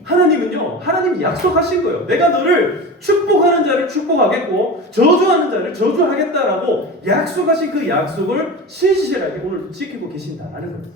하나님이 약속하신 거예요. 내가 너를 축복하는 자를 축복하겠고 저주하는 자를 저주하겠다라고 약속하신 그 약속을 신실하게 오늘 지키고 계신다라는 거예요.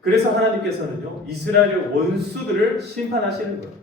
그래서 하나님께서는요, 이스라엘의 원수들을 심판하시는 거예요.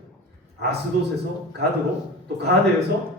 아스돗에서 가드로, 또 가드에서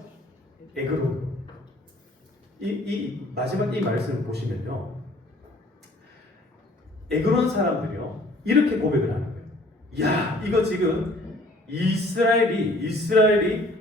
에그론으로. 마지막 이 말씀을 보시면요, 에그론 사람들이요, 이렇게 고백을 하는 거예요. 야, 이거 지금 이스라엘이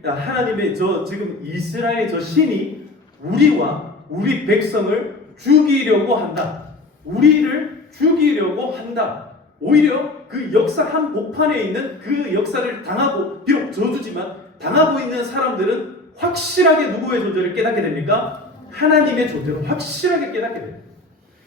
하나님의 지금 이스라엘의 저 신이 우리와 우리 백성을 죽이려고 한다. 우리를 죽이려고 한다. 오히려 그 역사 한 복판에 있는 그 역사를 당하고, 비록 저주지만 당하고 있는 사람들은 확실하게 누구의 존재를 깨닫게 됩니까? 하나님의 존재를 확실하게 깨닫게 됩니다.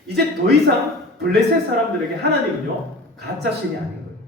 이제 더 이상 블레셋 사람들에게 하나님은요, 가짜 신이 아닌 거예요.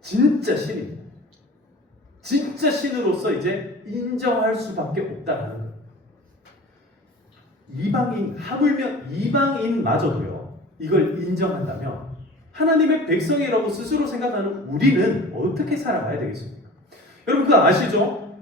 진짜 신입니다. 진짜 신으로서 이제 인정할 수밖에 없다라는 거예요. 이방인, 하물며 이방인마저도요 이걸 인정한다면 하나님의 백성이라고 스스로 생각하는 우리는 어떻게 살아가야 되겠습니까? 여러분 그거 아시죠?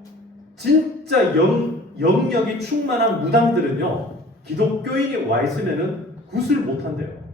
진짜 영역이 충만한 무당들은요 기독교인이 와 있으면은 굿을 못한대요.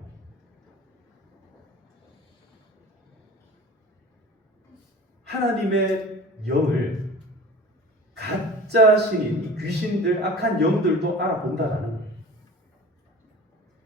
하나님의 영을 가짜 신인, 이 귀신들, 악한 영들도 알아본다라는 거예요.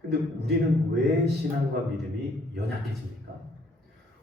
근데 우리는 왜 신앙과 믿음이 연약해집니까?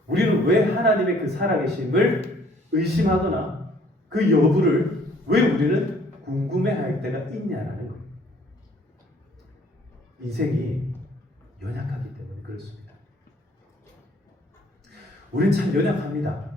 우리는 왜 하나님의 그 살아계심을 의심하거나 그 여부를 왜 우리는 궁금해할 때가 있냐라는 거예요. 인생이 연약하기 때문에 그렇습니다. 우리는 참 연약합니다.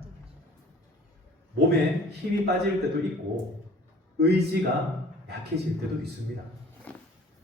몸에 힘이 빠질 때도 있고 의지가 약해질 때도 있습니다.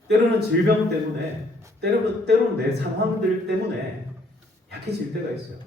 때로는 질병 때문에 때로는 내 상황들 때문에 약해질 때가 있어요.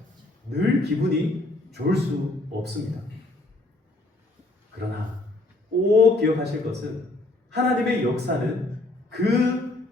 늘 기분이 좋을 수 없습니다. 그러나 꼭 기억하실 것은 하나님의 역사는 그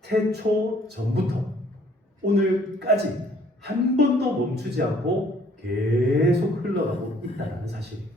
태초 전부터 오늘까지 한 번도 멈추지 않고 계속 흘러가고 있다는 사실이에요.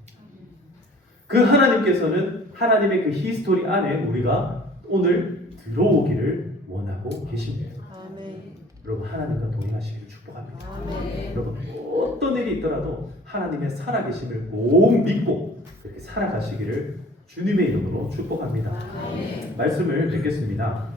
그 하나님께서는 하나님의 그 히스토리 안에 우리가 오늘 들어오기를 원하고 계십니다. 아멘. 여러분 하나님과 동행하시기를 축복합니다. 아멘. 여러분 어떤 일이 있더라도 하나님의 살아계심을 꼭 믿고 그렇게 살아가시기를 주님의 이름으로 축복합니다. 아멘. 말씀을 맺겠습니다.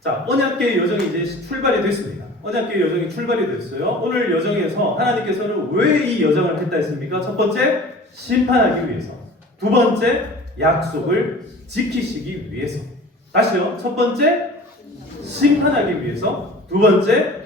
자, 언약궤의 여정이 이제 출발이 됐습니다. 언약궤의 여정이 출발이 됐어요. 오늘 여정에서 하나님께서는 왜 이 여정을 했다 했습니까? 첫 번째, 심판하기 위해서. 두 번째, 약속을 지키시기 위해서. 다시요. 첫 번째, 심판하기 위해서. 두 번째,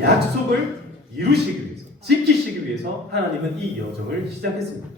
약속을 이루시기 위해서, 지키시기 위해서 하나님은 이 여정을 시작했습니다.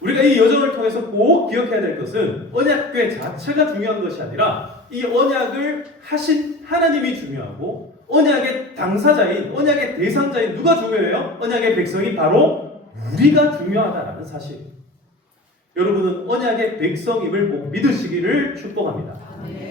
우리가 이 여정을 통해서 꼭 기억해야 될 것은 언약궤 자체가 중요한 것이 아니라 이 언약을 하신 하나님이 중요하고 언약의 당사자인, 언약의 대상자인 누가 중요해요? 언약의 백성이 바로 우리가 중요하다는 사실. 여러분은 언약의 백성임을 꼭 믿으시기를 축복합니다.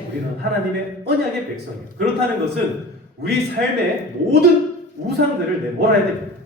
우리는 하나님의 언약의 백성이에요. 그렇다는 것은 우리 삶의 모든 우상들을 내몰아야 됩니다.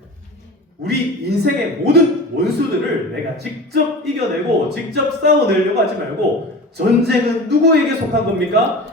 우리 인생의 모든 원수들을 내가 직접 이겨내고 직접 싸워내려고 하지 말고 전쟁은 누구에게 속한 겁니까?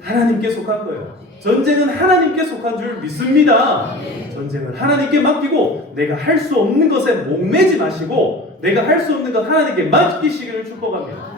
하나님께 속한 거예요. 전쟁은 하나님께 속한 줄 믿습니다. 전쟁은 하나님께 맡기고 내가 할 수 없는 것에 목매지 마시고 내가 할 수 없는 것 하나님께 맡기시기를 축복합니다.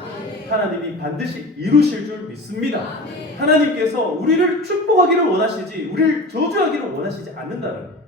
하나님이 반드시 이루실 줄 믿습니다. 하나님께서 우리를 축복하기를 원하시지 우리를 저주하기를 원하시지 않는다는 거예요.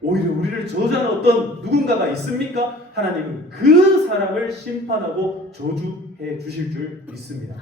오히려 우리를 저주하는 어떤 누군가가 있습니까? 하나님은 그 사람을 심판하고 저주해 주실 줄 믿습니다.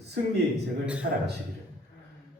승리의 인생을 살아가시기를.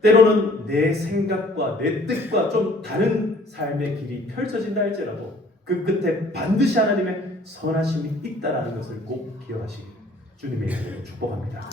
때로는 내 생각과 내 뜻과 좀 다른 삶의 길이 펼쳐진다 할지라도 그 끝에 반드시 하나님의 선하심이 있다라는 것을 꼭 기억하시기를 주님의 이름으로 축복합니다.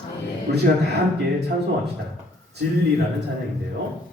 우리 시간 다 함께 찬송합시다. 진리라는 찬양인데요.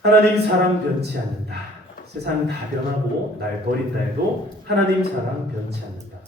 하나님 사랑 변치 않는다. 세상 다 변하고 날 버린다 해도 하나님 사랑 변치 않는다.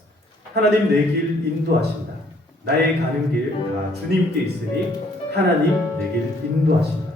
하나님 내 길 인도하신다. 나의 가는 길 다 주님께 있으니 하나님 내 길 인도하신다.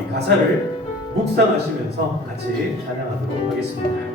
이 가사를 묵상하시면서 같이 찬양하도록 하겠습니다.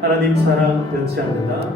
하나님 사랑 변치 않는다.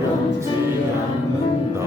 변치 않는다.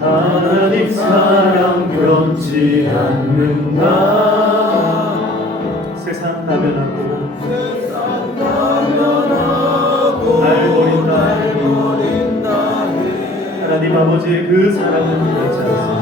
하나님 사랑 변치 않는다. 세상 다 변하고 날 버린다 해. 하나님 아버지의 그 사랑은 변치 않습니다.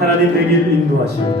하나님 내 길 인도하신다.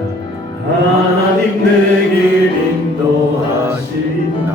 하나님 내 길 인도하신다.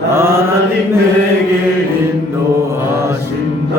하나님 내 길 인도하신다.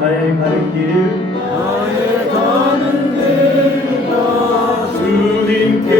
나의 가는 길 다 주님께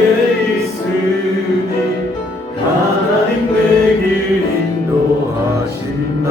있으니 하나님 내 길 인도하신다.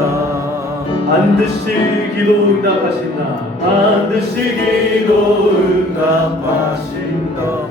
반드시 기도 응답하신다. 반드시 기도 응답하신다.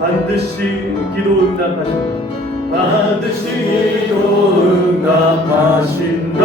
반드시 기도 응답하신다. 반드시 기도 응답하신다.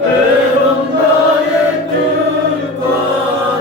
때론 나의 뜻과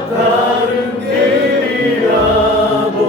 다른 길이라도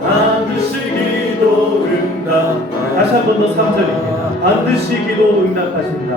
반드시 기도 응답. 다시 한 번 더 3절입니다. 반드시 기도 응답하신다.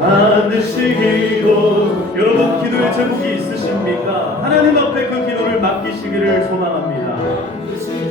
반드시 기도. 여러분 기도의 제목이 있으십니까? 하나님 앞에 그 기도를 맡기시기를 소망합니다.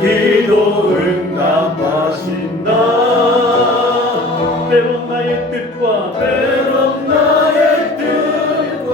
기도 응답하신다. 때론 나의 뜻과 때론 나의 뜻과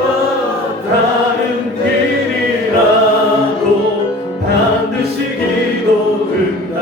다른 길이라도 반드시 기도 응답.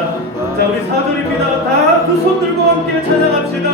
자, 우리 4절입니다. 다 두 손 들고 함께 찬양합시다.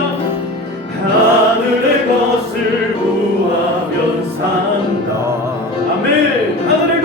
하늘의 것을 구하면 산다. 아멘. 하늘의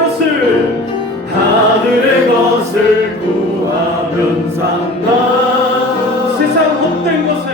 것을 구하면 산다. 세상 헛된 것에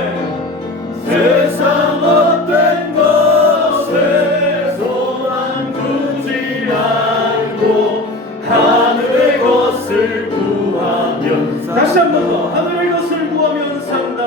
소망 두지 말고 하늘의 것을 구하면 산다. 다시 한 번 더. 하늘의 것을 구하면 산다.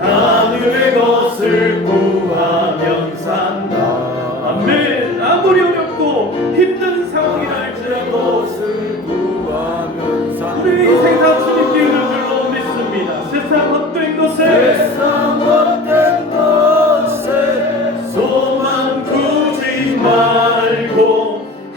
하늘의 것을 구하면 산다. 아멘. 아무리 어렵고 힘든 상황이라 할지라도 우리 인생 다 주님께 있는 줄로 믿습니다. 세상 헛된 것에 소망 두지 말고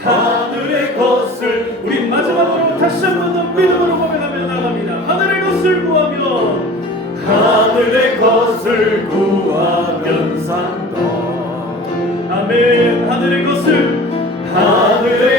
하늘의 것을. 우리 마지막으로 다시 한 번 더 믿음으로 고백하며 나갑니다. 하늘의 것을 구하면 산다. 아멘. 하늘의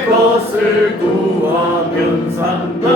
것을 구하면 산다.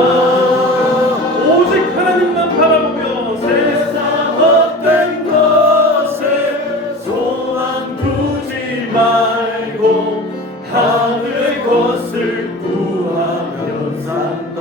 오직 하나님만 바라보며 세상 헛된 것에 소망 두지 말고 하늘의 것을 구하면 산다.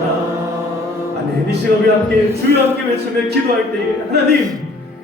아멘. 이 시간 우리 함께 주여 함께 외치며 기도할 때에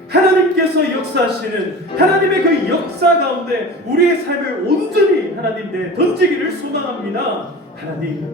하나님께서 역사하시는 하나님의 그 역사 가운데 우리의 삶을 온전히 하나님 내 던지기를 소망합니다. 하나님,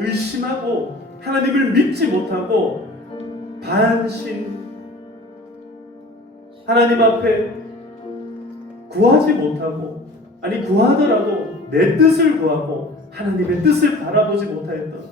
의심하고 하나님을 믿지 못하고 반신 하나님 앞에 구하지 못하고, 아니 구하더라도 내 뜻을 구하고 하나님의 뜻을 바라보지 못하였던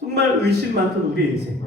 정말 의심 많던 우리의 인생.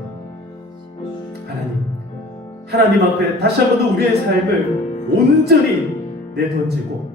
하나님 앞에 다시 한 번 더 우리의 삶을 온전히 내던지고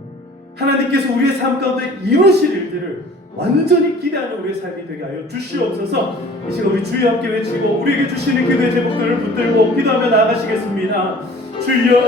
하나님께서 우리의 삶 가운데 이루실 일들을 완전히 기대하는 우리의 삶이 되게 하여 주시옵소서. 이 시간 우리 주여 함께 외치고 우리에게 주시는 기도의 제목들을 붙들고 기도하며 나아가시겠습니다. 주여,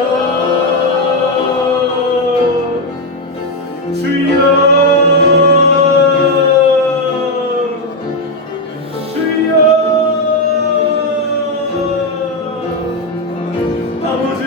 아버지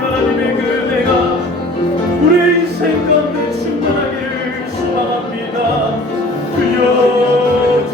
하나님의 그 은혜가 우리의 인생 가운데 충만하기를 소망합니다. 주여,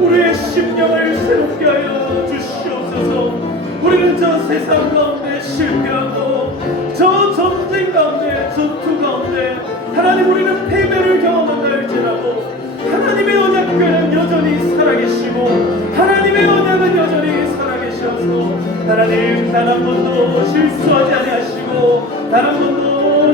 우리의 심령을 새롭게 하여 주시옵소서. 우리는 저 세상 가운데 실패하고 저 전쟁 가운데 전투 가운데 하나님 우리는 패배를 경험한다 할지라도 하나님의 언약은 여전히 살아계시고 하나님의 언약은 여전히 살아계셔서 하나님 단 한 번도 실수하지 아니하시고 단 한 번도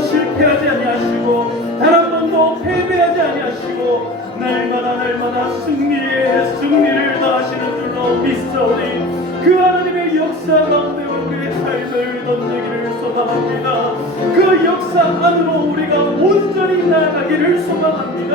실패하지 아니하시고 단 한 번도 패배하지 아니하시고 날마다 승리를 더하시는 줄로 믿사오니 그 하나님의 역사 가운데 우리의 삶을 던지기를 소망합니다. 그 역사 안으로 우리가 온전히 나아가기를 소망합니다.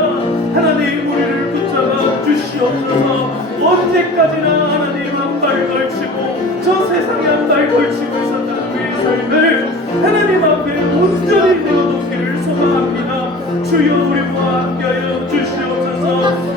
하나님 우리를 붙잡아 주시옵소서. 언제까지나 하나님 한 발 걸치고 저 세상에 한 발 걸치고 있었던 우리의 삶을 하나님 앞에 온전히 내어놓기를 소망합니다. 주여 우리와 함께하여 주시옵소서.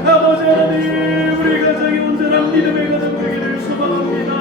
아버지 하나님 우리 가정이 온전한 믿음의 가정 되기를 소망합니다.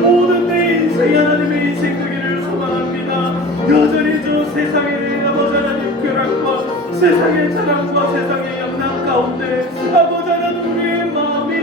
모든 내 인생이 하나님의 인생 되기를 소망합니다. 여전히 저 세상의 아버지 하나님 쾌락과 세상의 자랑과 세상의 양락 가운데 아버지 하나님 우리의 마음이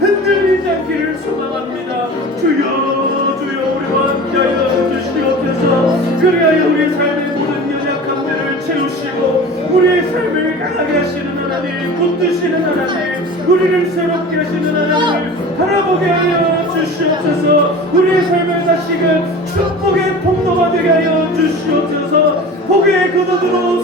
흔들리지 않기를 소망합니다. 주여 주여 우리와 함께하여 주시옵소서. 그리하여 우리의 삶의 모든 연약함들을 채우시고 우리의 삶을 강하게 하시는 하나님, 붙드시는 하나님, 우리를 새롭게 하시는 하나님을 바라보게 하여 주시옵소서. 우리의 삶을 다시금 축복의 통로가 되게 하여 주시옵소서. 복의 근원으로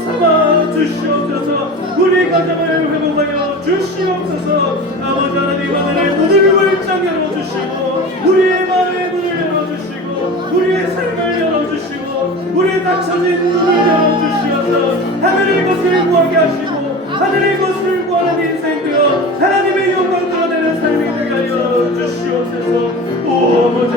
삼아 주시옵소서. 우리 가정을 회복하여 주시옵소서. 아버지 하나님, 하늘의 문을 활짝 열어주시고 우리의 마음의 문을 열어주시고 우리의 삶을 열어주시고 우리의 닫혀진 문을 열어주시어서 하늘의 것을 구하게 하시고 하늘의 것을 구하는 인생 되어 하나님의 영광 드러내는 삶이 되게 하여 주시옵소서. 오 아버지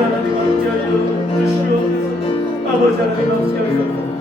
하나님, 함께하여 주시옵소서. 아버지 하나님, 함께하여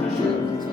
주시옵소서.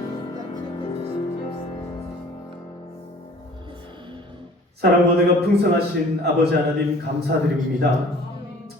사랑과 은혜가 풍성하신 아버지 하나님, 감사드립니다.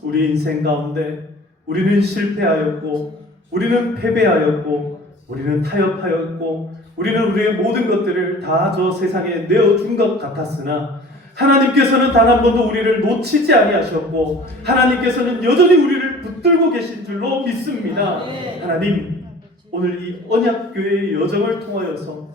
우리 인생 가운데 우리는 실패하였고 우리는 패배하였고 우리는 타협하였고 우리는 우리의 모든 것들을 다 저 세상에 내어준 것 같았으나 하나님께서는 단 한 번도 우리를 놓치지 아니하셨고 하나님께서는 여전히 우리를 붙들고 계신 줄로 믿습니다. 하나님, 오늘 이 언약교회의 여정을 통하여서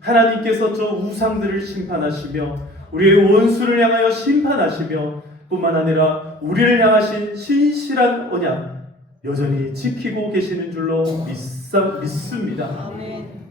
하나님께서 저 우상들을 심판하시며 우리의 원수를 향하여 심판하시며 뿐만 아니라 우리를 향하신 신실한 언약 여전히 지키고 계시는 줄로 믿습니다.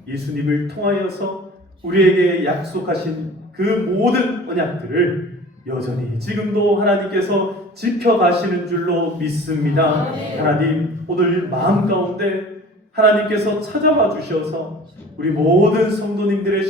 예수님을 통하여서 우리에게 약속하신 그 모든 언약들을 여전히 지금도 하나님께서 지켜가시는 줄로 믿습니다. 하나님, 오늘 마음 가운데 하나님께서 찾아와 주셔서 우리 모든 성도님들의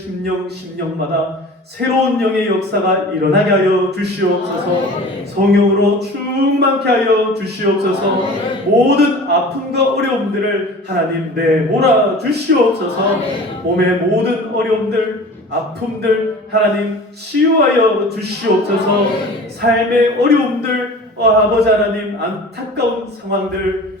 심령마다 새로운 영의 역사가 일어나게 하여 주시옵소서. 성령으로 충만케 하여 주시옵소서. 모든 아픔과 어려움들을 하나님 내몰아 주시옵소서. 몸의 모든 어려움들, 아픔들 하나님 치유하여 주시옵소서. 삶의 어려움들, 아버지 하나님, 안타까운 상황들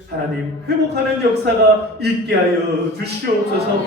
하나님 회복하는 역사가 있게 하여 주시옵소서.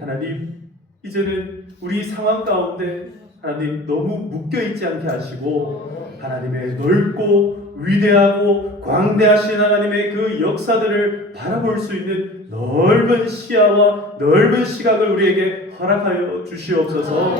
하나님, 이제는 우리 상황 가운데 하나님 너무 묶여있지 않게 하시고 하나님의 넓고 위대하고 광대하신 하나님의 그 역사들을 바라볼 수 있는 넓은 시야와 넓은 시각을 우리에게 허락하여 주시옵소서.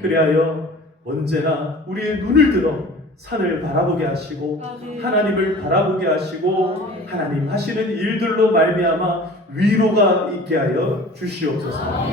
그리하여 언제나 우리의 눈을 들어 산을 바라보게 하시고 하나님을 바라보게 하시고 하나님 하시는 일들로 말미암아 위로가 있게 하여 주시옵소서.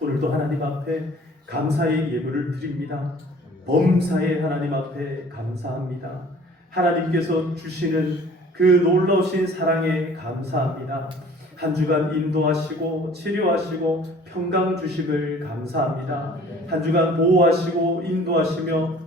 오늘도 하나님 앞에 감사의 예물을 드립니다. 범사의 하나님 앞에 감사합니다. 하나님께서 주시는 그 놀라우신 사랑에 감사합니다. 한 주간 인도하시고 치료하시고 평강 주심을 감사합니다. 한 주간 보호하시고 인도하시며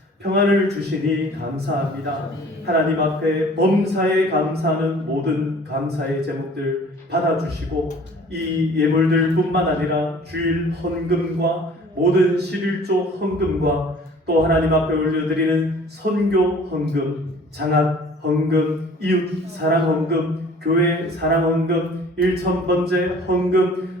평안을 주시니 감사합니다. 하나님 앞에 범사에 감사하는 모든 감사의 제목들 받아주시고 이 예물들 뿐만 아니라 주일 헌금과 모든 11조 헌금과 또 하나님 앞에 올려드리는 선교 헌금, 장학 헌금, 이웃 사랑 헌금, 교회 사랑 헌금, 1,000번째 헌금,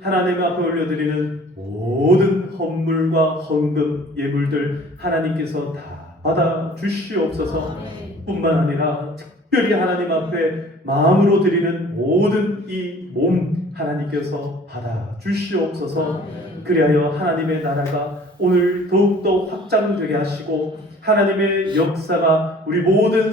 하나님 앞에 올려드리는 모든 헌물과 헌금 예물들 하나님께서 다 받아 주시옵소서. 뿐만 아니라 특별히 하나님 앞에 마음으로 드리는 모든 이 몸 하나님께서 받아 주시옵소서. 그리하여 하나님의 나라가 오늘 더욱더 확장되게 하시고 하나님의 역사가 우리 모든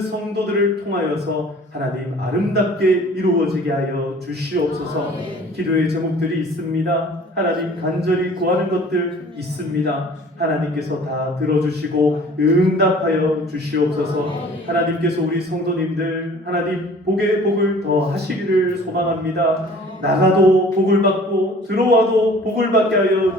성도들을 통하여서 하나님 아름답게 이루어지게 하여 주시옵소서. 기도의 제목들이 있습니다. 하나님 간절히 구하는 것들 있습니다. 하나님께서 다 들어주시고 응답하여 주시옵소서. 하나님께서 우리 성도님들 하나님 복의 복을 더 하시기를 소망합니다. 나가도 복을 받고 들어와도 복을 받게 하여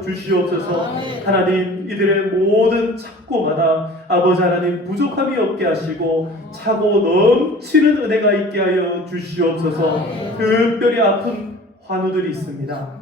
주시옵소서. 하나님 이들의 모든 착고마다 아버지 하나님 부족함이 없게 하시고 차고 넘치는 은혜가 있게 하여 주시옵소서. 특별히 아픈 환우들이 있습니다.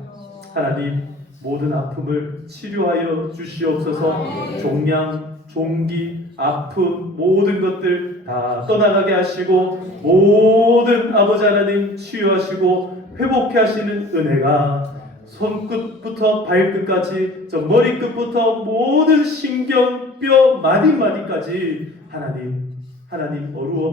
하나님 모든 아픔을 치료하여 주시옵소서. 종양, 종기, 아픔 모든 것들 다 떠나가게 하시고 모든 아버지 하나님 치유하시고 회복해 하시는 은혜가 손끝부터 발끝까지 저 머리끝부터 모든 신경, 뼈, 마디마디까지 하나님 어루어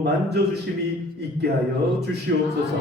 만져주심이 있게 하여 주시옵소서.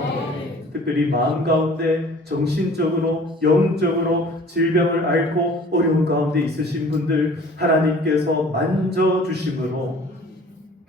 특별히 마음 가운데 정신적으로 영적으로 질병을 앓고 어려운 가운데 있으신 분들 하나님께서 만져주심으로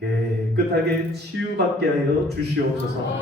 깨끗하게 치유받게 하여 주시옵소서.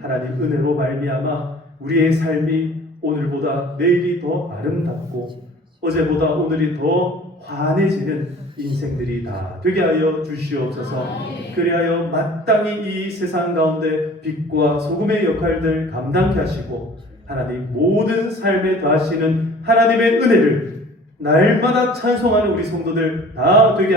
하나님 은혜로 말미암아 우리의 삶이 오늘보다 내일이 더 아름답고 어제보다 오늘이 더 환해지는 인생들이 다 되게 하여 주시옵소서. 그리하여 마땅히 이 세상 가운데 빛과 소금의 역할들 감당케 하시고 하나님 모든 삶에 더하시는 하나님의 은혜를 날마다 찬송하는 우리 성도들 다 되게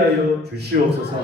하여 주시옵소서.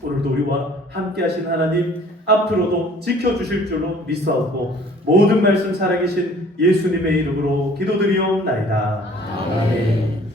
오늘도 우리와 함께 하신 하나님 앞으로도 지켜주실 줄로 믿사옵고 모든 말씀 살아계신 예수님의 이름으로 기도드리옵나이다. 아멘.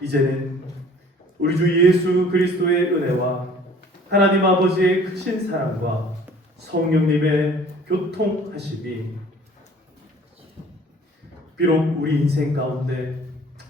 이제는 우리 주 예수 그리스도의 은혜와 하나님 아버지의 크신 사랑과 성령님의 교통하심이 비록 우리 인생 가운데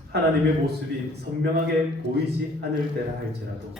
하나님의 모습이 선명하게 보이지 않을 때라 할지라도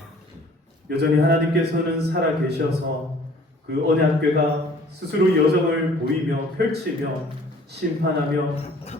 여전히 하나님께서는 살아계셔서 그 언약궤가 스스로 여정을 보이며 펼치며 심판하며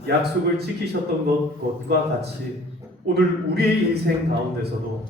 약속을 지키셨던 것과 같이 오늘 우리의 인생 가운데서도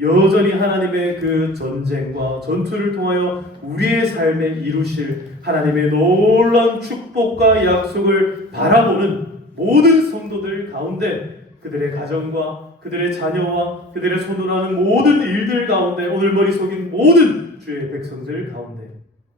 여전히 하나님의 그 전쟁과 전투를 통하여 우리의 삶에 이루실 하나님의 놀라운 축복과 약속을 바라보는 모든 성도들 가운데 그들의 가정과 그들의 자녀와 그들의 손으로 하는 모든 일들 가운데 오늘 머릿속인 모든 주의 백성들 가운데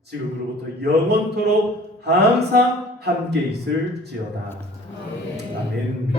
지금으로부터 영원토록 항상 함께 있을지어다. 아멘.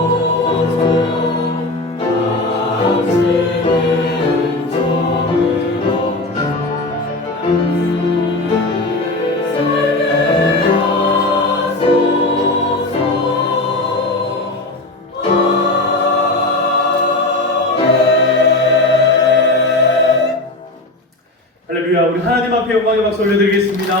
할렐루야. 우리 하나님 앞에 영광의 박수 올려드리겠습니다.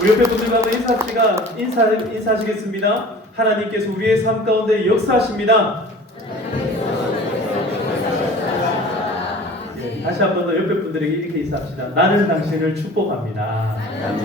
우리 옆에 분들과 한번 인사하시겠습니다. 하나님께서 우리의 삶 가운데 역사하십니다. 네, 다시 한 번 더 옆에 분들에게 이렇게 인사합시다. 나는 당신을 축복합니다. 네,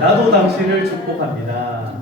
나도 당신을 축복합니다.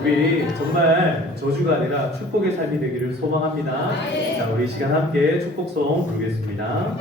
우리 정말 저주가 아니라 축복의 삶이 되기를 소망합니다. 자, 우리 이 시간 함께 축복송 부르겠습니다.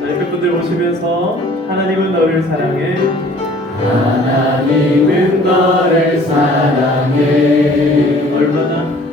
자, 옆에 분들 보시면서 하나님은 너를 사랑해. 하나님은 너를 사랑해.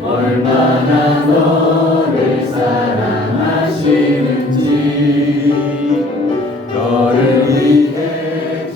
얼마나 너를 사랑하시는지 너를 위해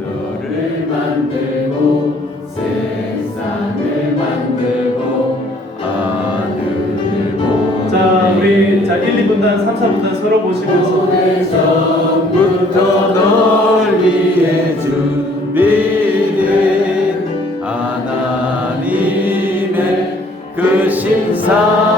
너를 만들고 세상을 만들고 하늘을 보내. 자, 우리 1, 2분단, 3, 4분단 서로 보시면서 오래전부터 널 위해 준비된 하나님의 그 심사